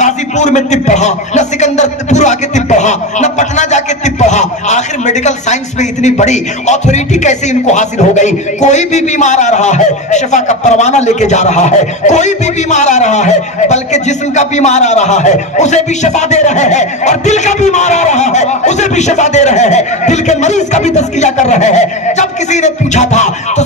غازی پور میں طب پڑھا, نہ سکندرپور آ کے طب پڑھا, نہ پٹنہ جا کے طب پڑھا. آخر میڈیکل سائنس میں اتنی بڑی اتھارٹی کیسے ان کو حاصل ہو گئی؟ کوئی بھی بیمار آ رہا ہے شفا کا پروانہ لے کے جا رہا ہے, کوئی بھی بیمار آ رہا ہے, بلکہ جسم کا بیمار آ رہا ہے اسے بھی شفا دے رہے ہیں, اور دل کا بیمار آ رہا ہے اسے بھی شفا دے رہے ہیں, دل کے مریض کا بھی تزکیہ کر رہے ہیں. جب کسی نے پوچھا تھا تو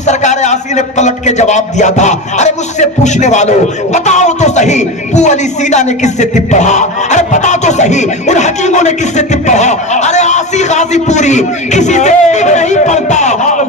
سرکار عاصی نے پلٹ کے جواب دیا تھا, ارے مجھ سے پوچھنے والوں بتاؤ تو صحیح, ابو علی سینا نے کس سے طب پڑھا؟ ارے بتا تو صحیح, ان حکیموں نے کس سے طب پڑھا؟ ارے عاصی غازی پوری کسی سے طب نہیں پڑھتا,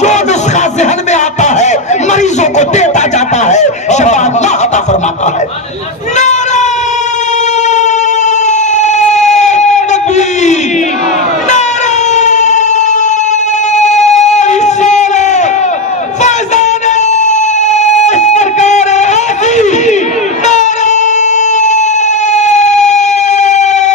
جو نسخہ ذہن میں آتا ہے مریضوں کو دیتا جاتا ہے, شفا اللہ عطا فرماتا ہے.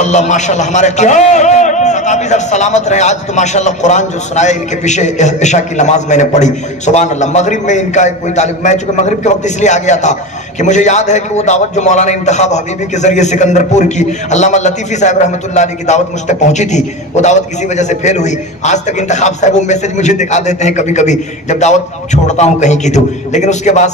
اللہ ماشاءاللہ ہمارے صحابی سب سلامت رہے. آج تو ماشاءاللہ قرآن جو سنائے ان کے پیچھے عشاء کی نماز میں نے پڑھی, سبحان اللہ. مغرب میں ان کا کوئی طالب, میں چونکہ مغرب کے وقت اس لیے آ گیا تھا کہ مجھے یاد ہے کہ وہ دعوت جو مولانا انتخاب حبیبی کے ذریعے سکندرپور کی علامہ لطیفی صاحب رحمۃ اللہ علیہ کی دعوت مجھ تک پہنچی تھی, وہ دعوت کسی وجہ سے فیل ہوئی. آج تک انتخاب صاحب وہ میسج مجھے دکھا دیتے ہیں کبھی کبھی جب دعوت چھوڑتا ہوں کہیں کی تو, لیکن اس کے بعد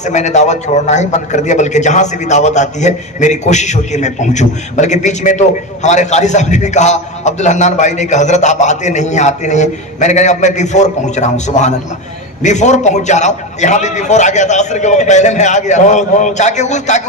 سے میں نے دعوت چھوڑنا ہی بند کر دیا, بلکہ جہاں سے بھی دعوت آتی ہے میری کوشش ہوتی ہے میں پہنچوں. بلکہ بیچ میں تو ہمارے قاری صاحب نے بھی کہا, عبدالحنان بھائی نے کہا, حضرت آپ آتے نہیں ہیں, آتے نہیں ہیں. میں نے کہا اب میں بیفور پہنچ رہا ہوں, سبحان اللہ, بیفور پہنچ جا رہا ہوں. یہاں بھی بیفور آ گیا تھا, عصر کے وقت پہلے میں آ گیا تھا تاکہ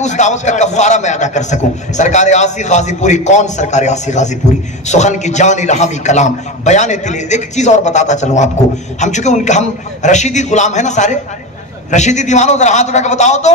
اس دعوت کا کفارہ میں ادا کر سکوں. سرکار عاصی غازی پوری, کون سرکار عاصی غازی پوری؟ سخن کی جان الہامی کلام بیان تلی. ایک چیز اور بتاتا چلوں آپ کو, ہم چونکہ ہم رشیدی غلام ہیں نا سارے, رشیدی دیوانوں ذرا ہاتھ اٹھا کے بتاؤ تو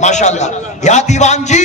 ماشاءاللہ. یا دیوان جی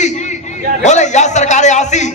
بولے یا سرکار آسی.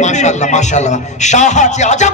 ماشاءاللہ ماشاءاللہ. شاہ چے عجب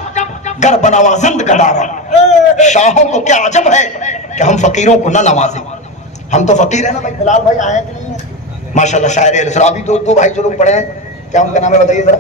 گر بنوازند گدارا. شاہوں کو کیا عجب ہے کہ ہم فقیروں کو نہ نوازیں. ہم تو فقیر ہیں نا بھائی. بلال بھائی آئے کہ نہیں ہیں ماشاءاللہ. شاعر اہل سنت. ابھی دو بھائی جو لوگ پڑھے ہیں کیا ان کا نام ہے بتائیے ذرا.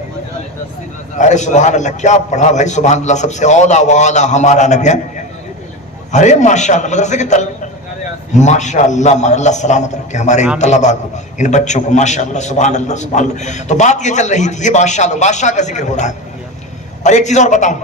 ارے سبحان اللہ کیا پڑھا بھائی. سبحان اللہ. سب سے اولا والا ہمارا نبی ہے. ارے ماشاءاللہ مدرسے کے ماشاءاللہ اللہ سلامت رکھے ہمارے ان طلباء کو, ان بچوں کو ماشاءاللہ. سبحان اللہ سبحان اللہ. تو بات یہ چل رہی تھی, یہ بادشاہ کا ذکر ہو رہا ہے. اور ایک چیز اور بتاؤں,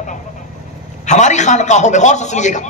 ہماری خانقاہوں میں غور سے سنیے گا.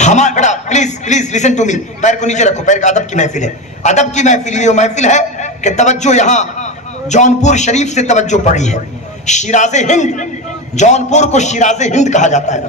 ہمارا بیٹا پلیز لسن ٹو می. پیر کو نیچے رکھو. پیر کا ادب کی محفل ہے. ادب کی محفل یہ محفل ہے کہ توجہ یہاں جونپور شریف سے توجہ پڑی ہے. شیراز ہند, جونپور کو شیراز ہند کہا جاتا ہے.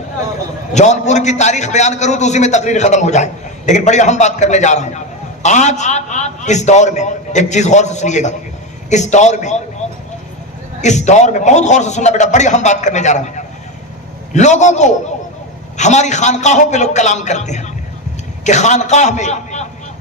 جونپور کی تاریخ بیان کروں تو اسی میں تقریر ختم ہو جائے, لیکن بڑی اہم بات کرنے جا رہا ہوں آج. اس دور میں ایک چیز غور سے سنیے گا. اس دور میں بہت غور سے سننا بیٹا, بڑی اہم بات کرنے جا رہا ہوں. لوگوں کو ہماری خانقاہوں پہ لوگ کلام کرتے ہیں کہ خانقاہ میں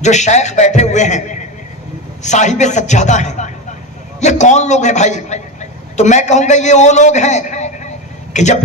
جو شیخ بیٹھے ہوئے ہیں, صاحب سجادہ ہیں, یہ کون لوگ ہیں بھائی؟ تو میں کہوں گا یہ وہ لوگ ہیں کہ جب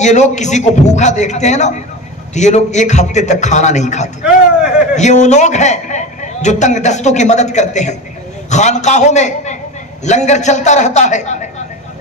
یہ لوگ کسی کو بھوکا دیکھتے ہیں نا تو یہ لوگ ایک ہفتے تک کھانا نہیں کھاتے. یہ وہ لوگ ہیں جو تنگ دستوں کی مدد کرتے ہیں. خانقاہوں میں لنگر چلتا رہتا ہے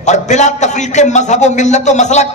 اور بلا تفریق مذہب و ملت و مسلک,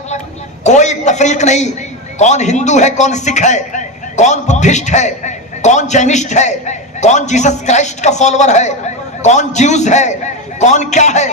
کوئی تفریق نہیں. کون ہندو ہے, کون سکھ ہے, کون بدھسٹ ہے, کون جینسٹ ہے, کون جیسس کرائسٹ کا فالوور ہے, کون جیوز ہے, کون کیا ہے.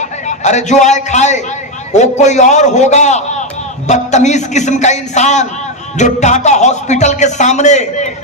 ارے جو آئے کھائے. وہ کوئی اور ہوگا بدتمیز قسم کا انسان جو ٹاٹا ہاسپٹل کے سامنے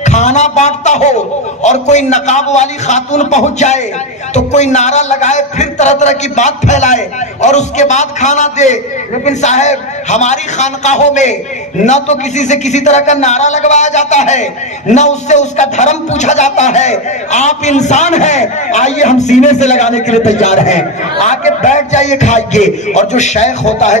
کھانا بانٹتا ہو اور کوئی نقاب والی خاتون پہنچ جائے تو کوئی نعرہ لگائے, پھر طرح طرح کی بات پھیلائے اور اس کے بعد کھانا دے. لیکن صاحب ہماری خانقاہوں میں نہ تو کسی سے کسی طرح کا نعرہ لگوایا جاتا ہے, نہ اس سے اس کا دھرم پوچھا جاتا ہے. آپ انسان ہیں, آئیے ہم سینے سے لگانے کے لیے تیار ہیں. آ کے بیٹھ جائیے, کھائیے. اور جو شیخ ہوتا ہے,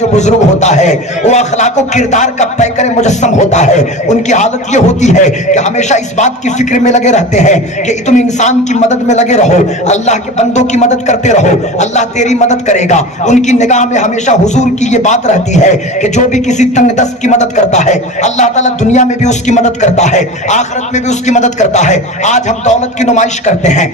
جو بزرگ ہوتا ہے, وہ اخلاق و کردار کا پیکر مجسم ہوتا ہے. ان کی حالت یہ ہوتی ہے کہ ہمیشہ اس بات کی فکر میں لگے رہتے ہیں کہ تم انسان کی مدد میں لگے رہو, اللہ کے بندوں کی مدد کرتے رہو, اللہ تیری مدد کرے گا. ان کی نگاہ میں ہمیشہ حضور کی یہ بات رہتی ہے کہ جو بھی کسی تنگ دست کی مدد کرتا ہے, اللہ تعالیٰ دنیا میں بھی اس کی مدد کرتا ہے, آخرت میں بھی اس کی مدد کرتا ہے. آج ہم دولت کی نمائش کرتے ہیں,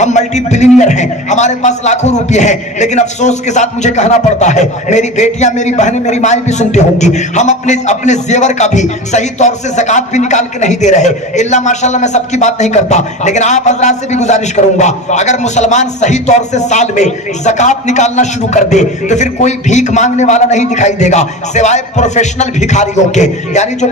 ہم ملٹی بلینئر ہیں, ہمارے پاس لاکھوں روپے ہیں, لیکن افسوس کے ساتھ مجھے کہنا پڑتا ہے, میری بیٹیاں, میری بہنیں, میری مائیں بھی سنتی ہوں گی, ہم اپنے زیور کا بھی صحیح طور سے زکات بھی نکال کے نہیں دے رہے. اللہ ماشاءاللہ میں سب کی بات نہیں کرتا, لیکن آپ حضرات سے بھی گزارش کروں گا, اگر مسلمان صحیح طور سے سال میں زکات نکالنا شروع کر دے تو پھر کوئی بھیک مانگنے والا نہیں دکھائی دے گا سوائے پروفیشنل بھیکھاریوں کے. یعنی جو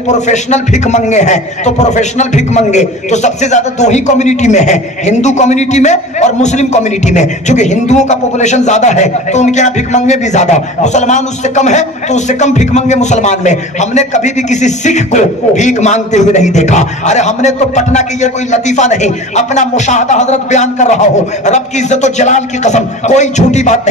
پروفیشنل بھیک منگے ہیں, تو پروفیشنل بھیک منگے تو سب سے زیادہ دو ہی کمیونٹی میں ہیں, ہندو کمیونٹی میں اور مسلم کمیونٹی میں. چونکہ ہندوؤں کا پاپولیشن زیادہ ہے تو ان کے یہاں بھیک منگے بھی زیادہ, مسلمان اس سے کم ہے تو اس سے کم بھیک منگے مسلمان میں. ہم نے کبھی بھی کسی سکھ کو بھیک مانگتے ہوئے نہیں دیکھا. ارے ہم نے تو پٹنہ کی یہ کوئی لطیفہ نہیں, اپنا مشاہدہ حضرت بیان کر رہا ہوں, رب کی عزت و جلال کی قسم, کوئی جھوٹی بات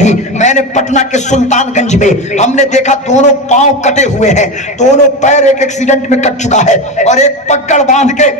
نہیں. میں نے پٹنہ کے سلطان گنج میں ہم نے دیکھا دونوں پاؤں کٹے ہوئے ہیں, دونوں پیر ایک ایکسیڈنٹ میں کٹ چکا ہے, اور ایک پکڑ باندھ کے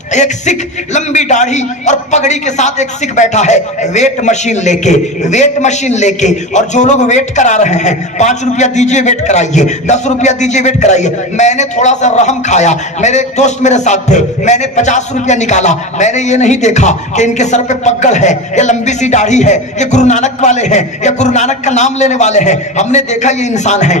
ایک سکھ لمبی داڑھی اور پگڑی کے ساتھ ایک سکھ بیٹھا ہے, ویٹ مشین لے کے, اور جو لوگ ویٹ کرا رہے ہیں 5 روپیہ دیجئے ویٹ کرائیے, 10 روپیہ دیجئے ویٹ کرائیے. میں نے تھوڑا سا رحم کھایا, میرے ایک دوست میرے ساتھ تھے, میں نے 50 روپیہ نکالا. میں نے یہ نہیں دیکھا کہ ان کے سر پہ پگڑ ہے یا لمبی سی داڑھی ہے, یہ گرو نانک والے ہیں یا گرو نانک کا نام لینے والے ہیں. ہم نے دیکھا یہ انسان ہیں.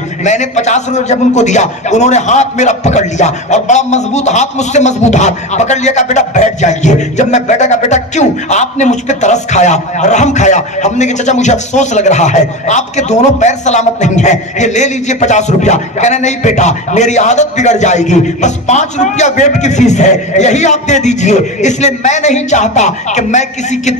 میں نے 50 روپیہ جب ان کو دیا, انہوں نے ہاتھ میرا پکڑ لیا, اور بڑا مضبوط ہاتھ, مجھ سے مضبوط ہاتھ پکڑ لیا, کہا بیٹا بیٹھ جائیے. جب میں بیٹھا, کہا بیٹا کیوں؟ آپ نے مجھ پہ ترس کھایا, رحم کھایا. ہم نے کہا چچا مجھے افسوس لگ رہا ہے, آپ کے دونوں پیر سلامت نہیں ہیں, یہ لے لیجئے 50 روپیہ. کہنے نہیں بیٹا میری عادت بگڑ جائے گی, بس 5 روپیہ ویٹ کی فیس ہے, یہی آپ دے دیجئے. اس لیے میں نہیں چاہتا کہ میں کسی کی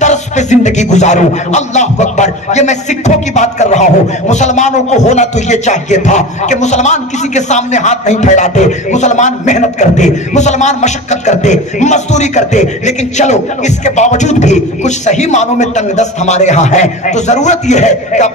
ترس پہ زندگی گزاروں. اللہ اکبر, یہ میں سکھوں کی بات کر رہا ہوں. مسلمانوں کو ہونا تو یہ چاہیے تھا کہ مسلمان کسی کے سامنے ہاتھ نہیں پھیلاتے, مسلمان محنت کرتے, مسلمان مشقت کرتے, مزدوری کرتے. لیکن چلو اس کے باوجود بھی کچھ صحیح معنوں میں تنگ دست ہمارے ہاں ہیں. تو ضرورت یہ ہے کہ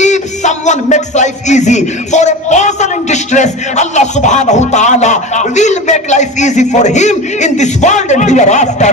if someone makes life easy for a person in distress, Allah subhanahu ta'ala will make life easy for him in this world and hereafter।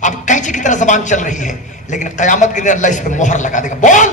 اب کینچی کی طرح زبان چل رہی ہے، لیکن قیامت کے دن اللہ اس پہ مہر لگا دے گا. بول،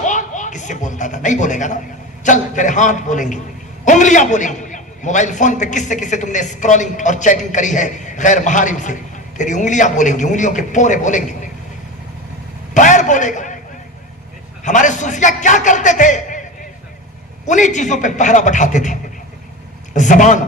کس سے بولتا تھا؟ نہیں بولے گا نا. چل تیرے ہاتھ بولیں گے، انگلیاں بولیں گے. موبائل فون پہ کس سے تم نے اسکرولنگ اور چیٹنگ کری ہے غیر محارم سے، تیری انگلیاں بولیں گی، انگلیوں کے پورے بولیں گے، پیر بولے گا. ہمارے صوفیہ کیا کرتے تھے؟ انہی چیزوں پہ پہرا بٹھاتے تھے. زبان،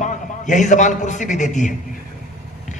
یہی زبان کرسی بھی دیتی ہے،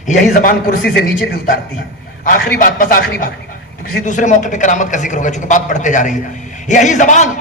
یہی زبان کرسی سے نیچے بھی اتارتی ہے. آخری بات، بس آخری بات، تو کسی دوسرے موقع پہ کرامت کا ذکر ہوگا چونکہ بات بڑھتے جا رہی ہے. یہی زبان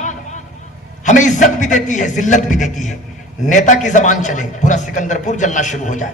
ہمیں عزت بھی دیتی ہے، ذلت بھی دیتی ہے. نیتا کی زبان چلے پورا سکندرپور جلنا شروع ہو جائے.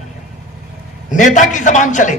نیتا کی زبان چلے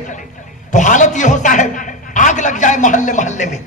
تو حالت یہ ہو صاحب آگ لگ جائے محلے محلے میں.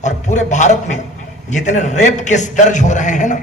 اور پورے بھارت میں جتنے ریپ کیس درج ہو رہے ہیں نا،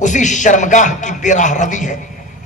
اسی شرمگاہ کی بے راہ روی ہے.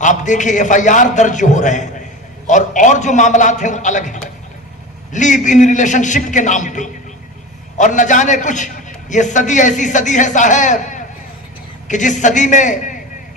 آپ دیکھیں FIR درج جو ہو رہے ہیں اور جو معاملات ہیں وہ الگ ہیں، لیو ان ریلیشن شپ کے نام پہ. اور نہ جانے کچھ، یہ صدی ایسی صدی ہے صاحب کہ جس صدی میں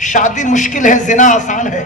شادی مشکل ہے، زنا آسان ہے.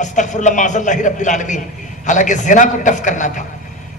استغفر اللہ معاذ اللہ رب العالمین. حالانکہ زنا کو ٹف کرنا تھا.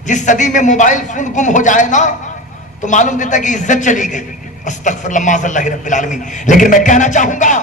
جس صدی میں موبائل فون گم ہو جائے نا تو معلوم دیتا کہ عزت چلی گئی. استغفر اللہ معاذ اللہ رب العالمین. لیکن میں کہنا چاہوں گا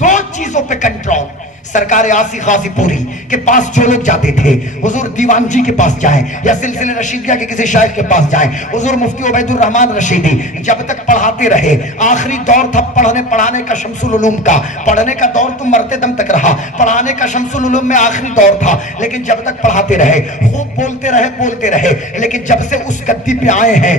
دو چیزوں پہ کنٹرول. سرکار آسی غازی پوری کے پاس جو لوگ جاتے تھے، حضور دیوان جی کے پاس جائیں یا سلسلہ رشیدیہ کے کسی شیخ کے پاس جائیں، حضور مفتی عبید الرحمن رشیدی جب تک پڑھاتے رہے، آخری دور تھا پڑھانے کا شمس العلوم کا. پڑھنے کا دور تو مرتے دم تک رہا، پڑھانے کا شمس العلوم میں آخری دور تھا. لیکن جب تک پڑھاتے رہے، خوب بولتے رہے. لیکن جب سے اس گدی پہ آئے ہیں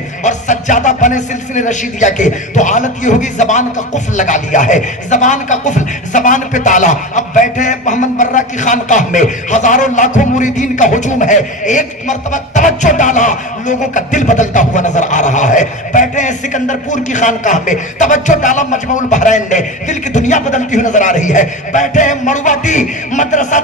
اور سجادہ بنے سلسلہ رشیدیہ کے، تو حالت یہ ہوگی زبان کا قفل لگا دیا ہے. زبان کا قفل، زبان پہ تالا. اب بیٹھے ہیں محمد برہ کی خانقاہ میں، ہزاروں لاکھوں مریدین کا ہجوم ہے. ایک مرتبہ توجہ ڈالا، لوگوں کا دل بدلتا ہوا نظر آ رہا ہے. بیٹھے ہیں سکندرپور کی خانقاہ میں، توجہ ڈالا مجمع البحرین نے، دل کی دنیا بدلتی ہوئی نظر آ رہی ہے. بیٹھے ہیں مروہٹی مدرسہ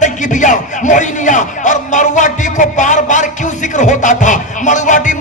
طیبیہ معینیہ، اور مروہٹی کو بار بار کیوں ذکر ہوتا تھا مروہٹی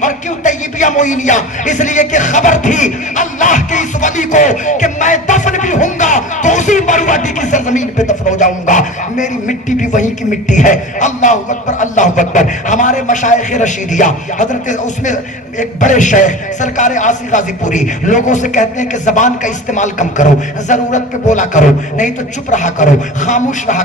اور کیوں طیبیہ معینیہ؟ اس لیے کہ خبر تھی اللہ کے اس ولی کو کہ میں دفن بھی ہوں گا تو اسی مروہٹی کی سرزمین پہ دفن ہو جاؤں گا. میری مٹی بھی وہیں کی مٹی ہے. اللہ اکبر اللہ اکبر. ہمارے مشائخ رشیدیہ حضرت اس میں ایک بڑے شیخ سرکار آسی غازی پوری لوگوں سے کہتے ہیں کہ زبان کا استعمال کم کرو، ضرورت پہ بولا کرو، نہیں تو چپ رہا کرو، خاموش رہا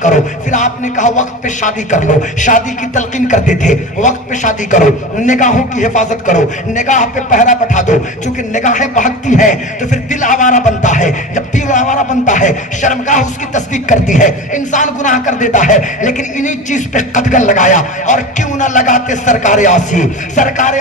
کرو. پھر آپ نے کہا وقت پہ شادی کر لو. شادی کی تلقین کرتے تھے، وقت پہ شادی کرو، نگاہوں کی حفاظت کرو، نگاہ پہ پہرا بٹھا دو. چونکہ نگاہیں بہکتی ہیں تو پھر دل آوارہ بنتا ہے. جب دل آوارہ بنتا ہے شرمگاہ اس کی تصدیق کرتی ہے، انسان گناہ کر دیتا ہے. لیکن انہی چیز پہ قدغن لگایا. اور کیوں نہ لگاتے سرکار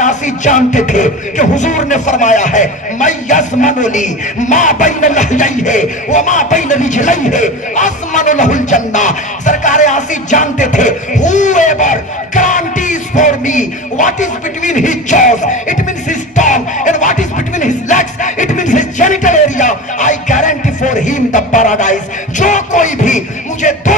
آسی جانتے تھے کہ حضور نے فرمایا ہے میں یزمن لی ما بین لحیہ وما بین رجلیہ ازمن لہ الجنہ. سرکار آسی جانتے تھے whoever guarantees for me what is between his jaws, it means his tongue, and what is between his legs, it means his genital area, I guarantee for him the paradise. جو کوئی بھی مجھے دو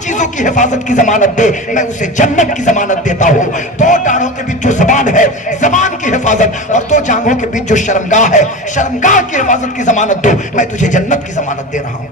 چیزوں کی حفاظت کی ضمانت دے میں اسے جنت کی ضمانت دیتا ہوں. دو ڈاڑوں کے بیچ جو زبان ہے، زبان کی حفاظت، اور دو جانگوں کے بیچ جو شرمگاہ ہے، شرمگاہ کی حفاظت کی ضمانت دو، میں تجھے جنت کی ضمانت دے رہا ہوں.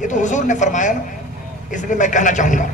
یہ تو حضور نے فرمایا نا. اس لیے میں کہنا چاہوں گا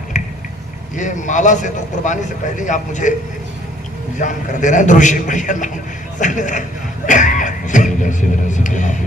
یہ مالا سے تو قربانی سے پہلے آپ مجھے جام کر دے رہے ہیں. درود شریف پڑھیے.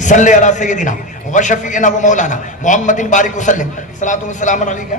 صلی علی سیدنا و شفیعنا و مولانا محمد بارک وسلم صلاۃ و سلام علیک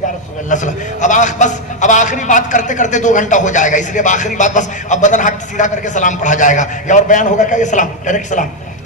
یا رسول اللہ صلی اللہ. اب آخری بات کرتے کرتے 2 گھنٹہ ہو جائے گا، اس لیے اب آخری بات بس اب بدن ہاتھ سیدھا کر کے سلام پڑھا جائے گا. یا اور بیان ہوگا کیا؟ یہ سلام ڈائریکٹ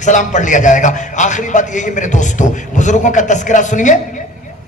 سلام پڑھ لیا جائے گا. آخری بات یہی ہے میرے دوستو، بزرگوں کا تذکرہ سنیے،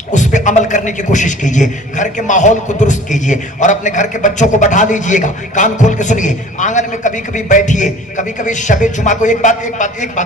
اس پہ عمل کرنے کی کوشش کیجئے. گھر کے ماحول کو درست کیجئے اور اپنے گھر کے بچوں کو بٹھا لیجئے گا. کان کھول کے سنیے. آنگن میں کبھی کبھی بیٹھیے، کبھی کبھی شب جمعہ کو ایک بات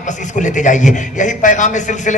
بس اس کو لیتے جائیے. یہی پیغام سلسلہ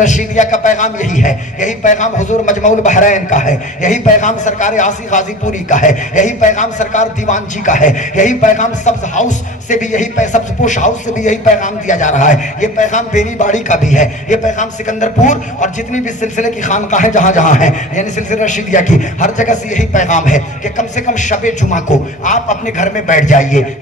رشیدیہ کا پیغام یہی ہے. یہی پیغام حضور مجمع البحرین کا ہے. یہی پیغام سرکار آسی غازی پوری کا ہے. یہی پیغام سرکار دیوان جی کا ہے. یہی پیغام سبز ہاؤس سے بھی یہی سبز پوش ہاؤس سے بھی یہی پیغام دیا جا رہا ہے. یہ پیغام بیری باڑی کا بھی ہے, یہ پیغام سکندر پور اور جتنی بھی سلسلے کی خانقاہیں جہاں جہاں ہیں, یعنی سلسلہ رشیدیہ کی ہر جگہ سے یہی پیغام ہے کہ کم سے کم شب جمعہ کو آپ اپنے گھر میں بیٹھ جائیے,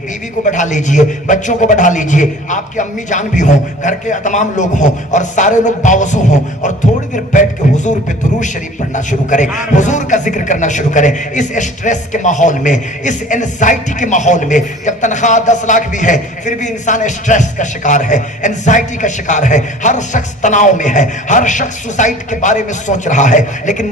بیوی کو بٹھا لیجئے, بچوں کو بٹھا لیجئے, آپ کی امی جان بھی ہوں, گھر کے تمام لوگ ہوں اور سارے لوگ باوضو ہوں, اور تھوڑی دیر بیٹھ کے حضور پہ درود شریف پڑھنا شروع کریں, حضور کا ذکر کرنا شروع کریں. اس اسٹریس کے ماحول میں, اس انزائٹی کے ماحول میں, جب تنخواہ 10 لاکھ بھی ہے پھر بھی انسان اسٹریس کا شکار ہے, انزائٹی کا شکار ہے, ہر شخص تناؤ میں ہے, ہر شخص سوسائڈ کے بارے میں سوچ رہا ہے. لیکن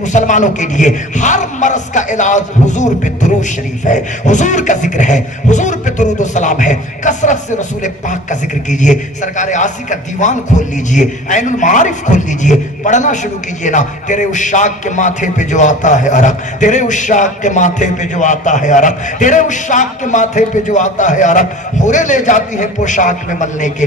مسلمانوں کے لیے ہر مرض کا علاج حضور پہ درود شریف ہے, حضور کا ذکر ہے, حضور پہ درود و سلام ہے. کثرت سے رسول پاک کا ذکر کیجئے, سرکار عاصی کا دیوان کھول لیجئے, عین المعارف کھول لیجئے, پڑھنا شروع کیجئے نا. تیرے عشاق کے ماتھے پہ جو آتا ہے عرق, تیرے عشاق کے ماتھے پہ جو آتا ہے عرق, تیرے عشاق کے ماتھے پہ جو آتا ہے عرق, حوریں لے جاتی ہیں پوشاک میں ملنے کے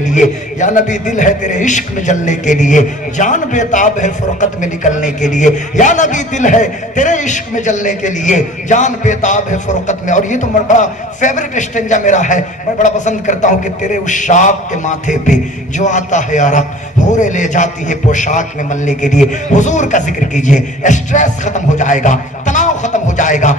لیے. یا نبی دل ہے تیرے عشق میں جلنے کے لیے, جان بےتاب ہے فرقت میں نکلنے کے لیے. یا نبی دل ہے تیرے عشق میں جلنے کے لیے, جان بےتاب ہے فرقت میں. اور یہ تو بڑا فیوریٹ اسٹینجا میرا ہے, میں بڑا پسند کرتا ہوں کہ تیرے عشاق کے ماتھے پہ جو آتا ہے عرق, حوریں لے جاتی ہیں پوشاک میں ملنے کے لیے. حضور کا ذکر کیجئے, اسٹریس ختم ہو جائے گا, تناؤ ختم ہو جائے گا,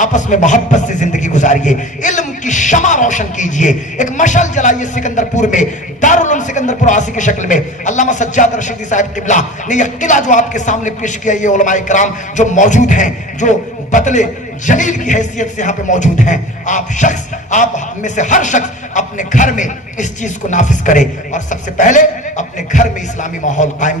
آپس میں محبت سے زندگی گزاریے, علم کی شمع روشن کیجئے. ایک مشعل جلائیے سکندر پور میں, دارالعلوم سکندر پور عاصی کی شکل میں. علامہ سجاد رشیدی صاحب قبلہ نے یہ قلعہ جو آپ کے سامنے پیش کیا, یہ علماء کرام جو موجود ہیں, جو بدلے جلیل کی حیثیت سے یہاں پہ موجود ہیں, آپ میں سے ہر شخص اپنے گھر میں اس چیز کو نافذ کرے. اور سب سے پہلے اپنے گھر میں اسلامی ماحول قائم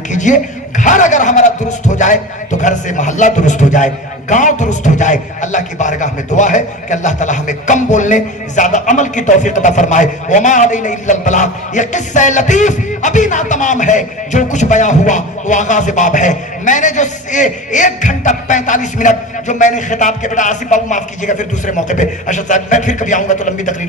کیجئے. گھر اگر ہمارا درست ہو جائے تو گھر سے محلہ درست ہو جائے, گاؤں درست ہو جائے. اللہ کی بارگاہ میں دعا ہے کہ اللہ تعالی ہمیں کم بولنے, زیادہ عمل کی توفیق عطا فرمائے. وما علینا الا البلاغ. یہ قصہ لطیف ابھی نہ تمام ہے, جو کچھ بیان ہوا وہ آغاز باب ہے. میں نے جو 1 گھنٹہ 45 منٹ جو میں نے خطاب کے, بیٹا آصف بابو معاف کیجیے گا, پھر دوسرے موقع پہ ارشد صاحب میں پھر کبھی آؤں گا تو لمبی تقریر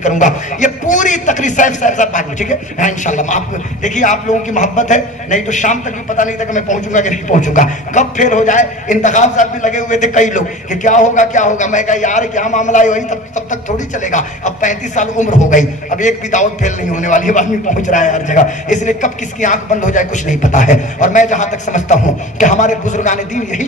کروں گا. یہ پوری تقریر صاحب بعد میں, ٹھیک ہے ہاں انشاءاللہ. آپ دیکھیے آپ لوگوں کی محبت ہے, نہیں تو شام تک بھی پتہ نہیں تھا کہ میں پہنچوں گا کہ نہیں پہنچوں گا, کب پھیل ہو جائے. انتخاب صاحب بھی لگے ہوئے تھے کئی لوگ کہ کیا ہوگا کیا ہوگا. میں کہا یار کیا معاملہ ہے, وہی تب تک تھوڑی چلے گا. اب 35 سال عمر ہو گئی, اب ایک بھی دعوت پھیل نہیں ہونے والی ہے, آدمی پہنچ رہا ہے ہر جگہ. اس لیے کب کس کی آنکھ بند ہو جائے کچھ نہیں پتا ہے. اور میں جہاں تک سمجھتا ہوں کہ ہمارے بزرگان دین یہی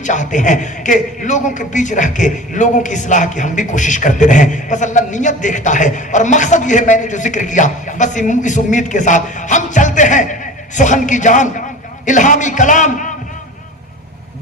چاہتے ہیں کہ لوگوں کے بیچ رہ کے لوگوں کی اصلاح کی ہم بھی کوشش کرتے رہیں. بس اللہ نیت دیکھتا ہے, اور مقصد یہ ہے میں نے جو ذکر کیا, بس اس امید کے ساتھ ہم چلتے ہیں. سخن کی جان, الہامی کلام,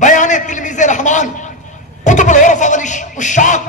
بیان تلمیذ رحمان, قطب العرف والعشاق,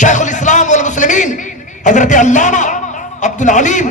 شیخ الاسلام والمسلمین حضرت علامہ عبدالعلیم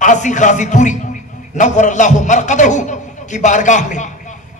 عاصی غازی پوری نور اللہ مرقدہ کی بارگاہ میں,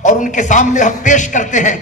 اور ان کے سامنے ہم پیش کرتے ہیں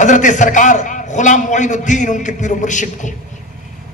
حضرت سرکار غلام معین الدین, ان کے پیر و مرشد کو,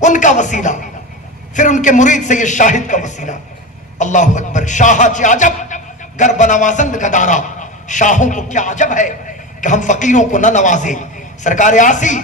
ان کا وسیلہ, پھر ان کے مرید سے یہ شاہد کا وسیلہ. اللہ اکبر. شاہ چے عجب گر بنوازند گدارا, شاہوں کو کیا عجب ہے کہ ہم فقیروں کو نہ نوازیں. سرکار عاصی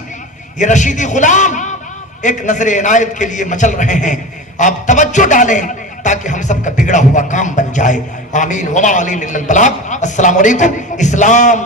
یہ رشیدی غلام ایک نظر عنایت کے لیے مچل رہے ہیں, آپ توجہ ڈالیں تاکہ ہم سب کا بگڑا ہوا کام بن جائے. آمین. وما علینا الا البلاغ. السلام علیکم. اسلام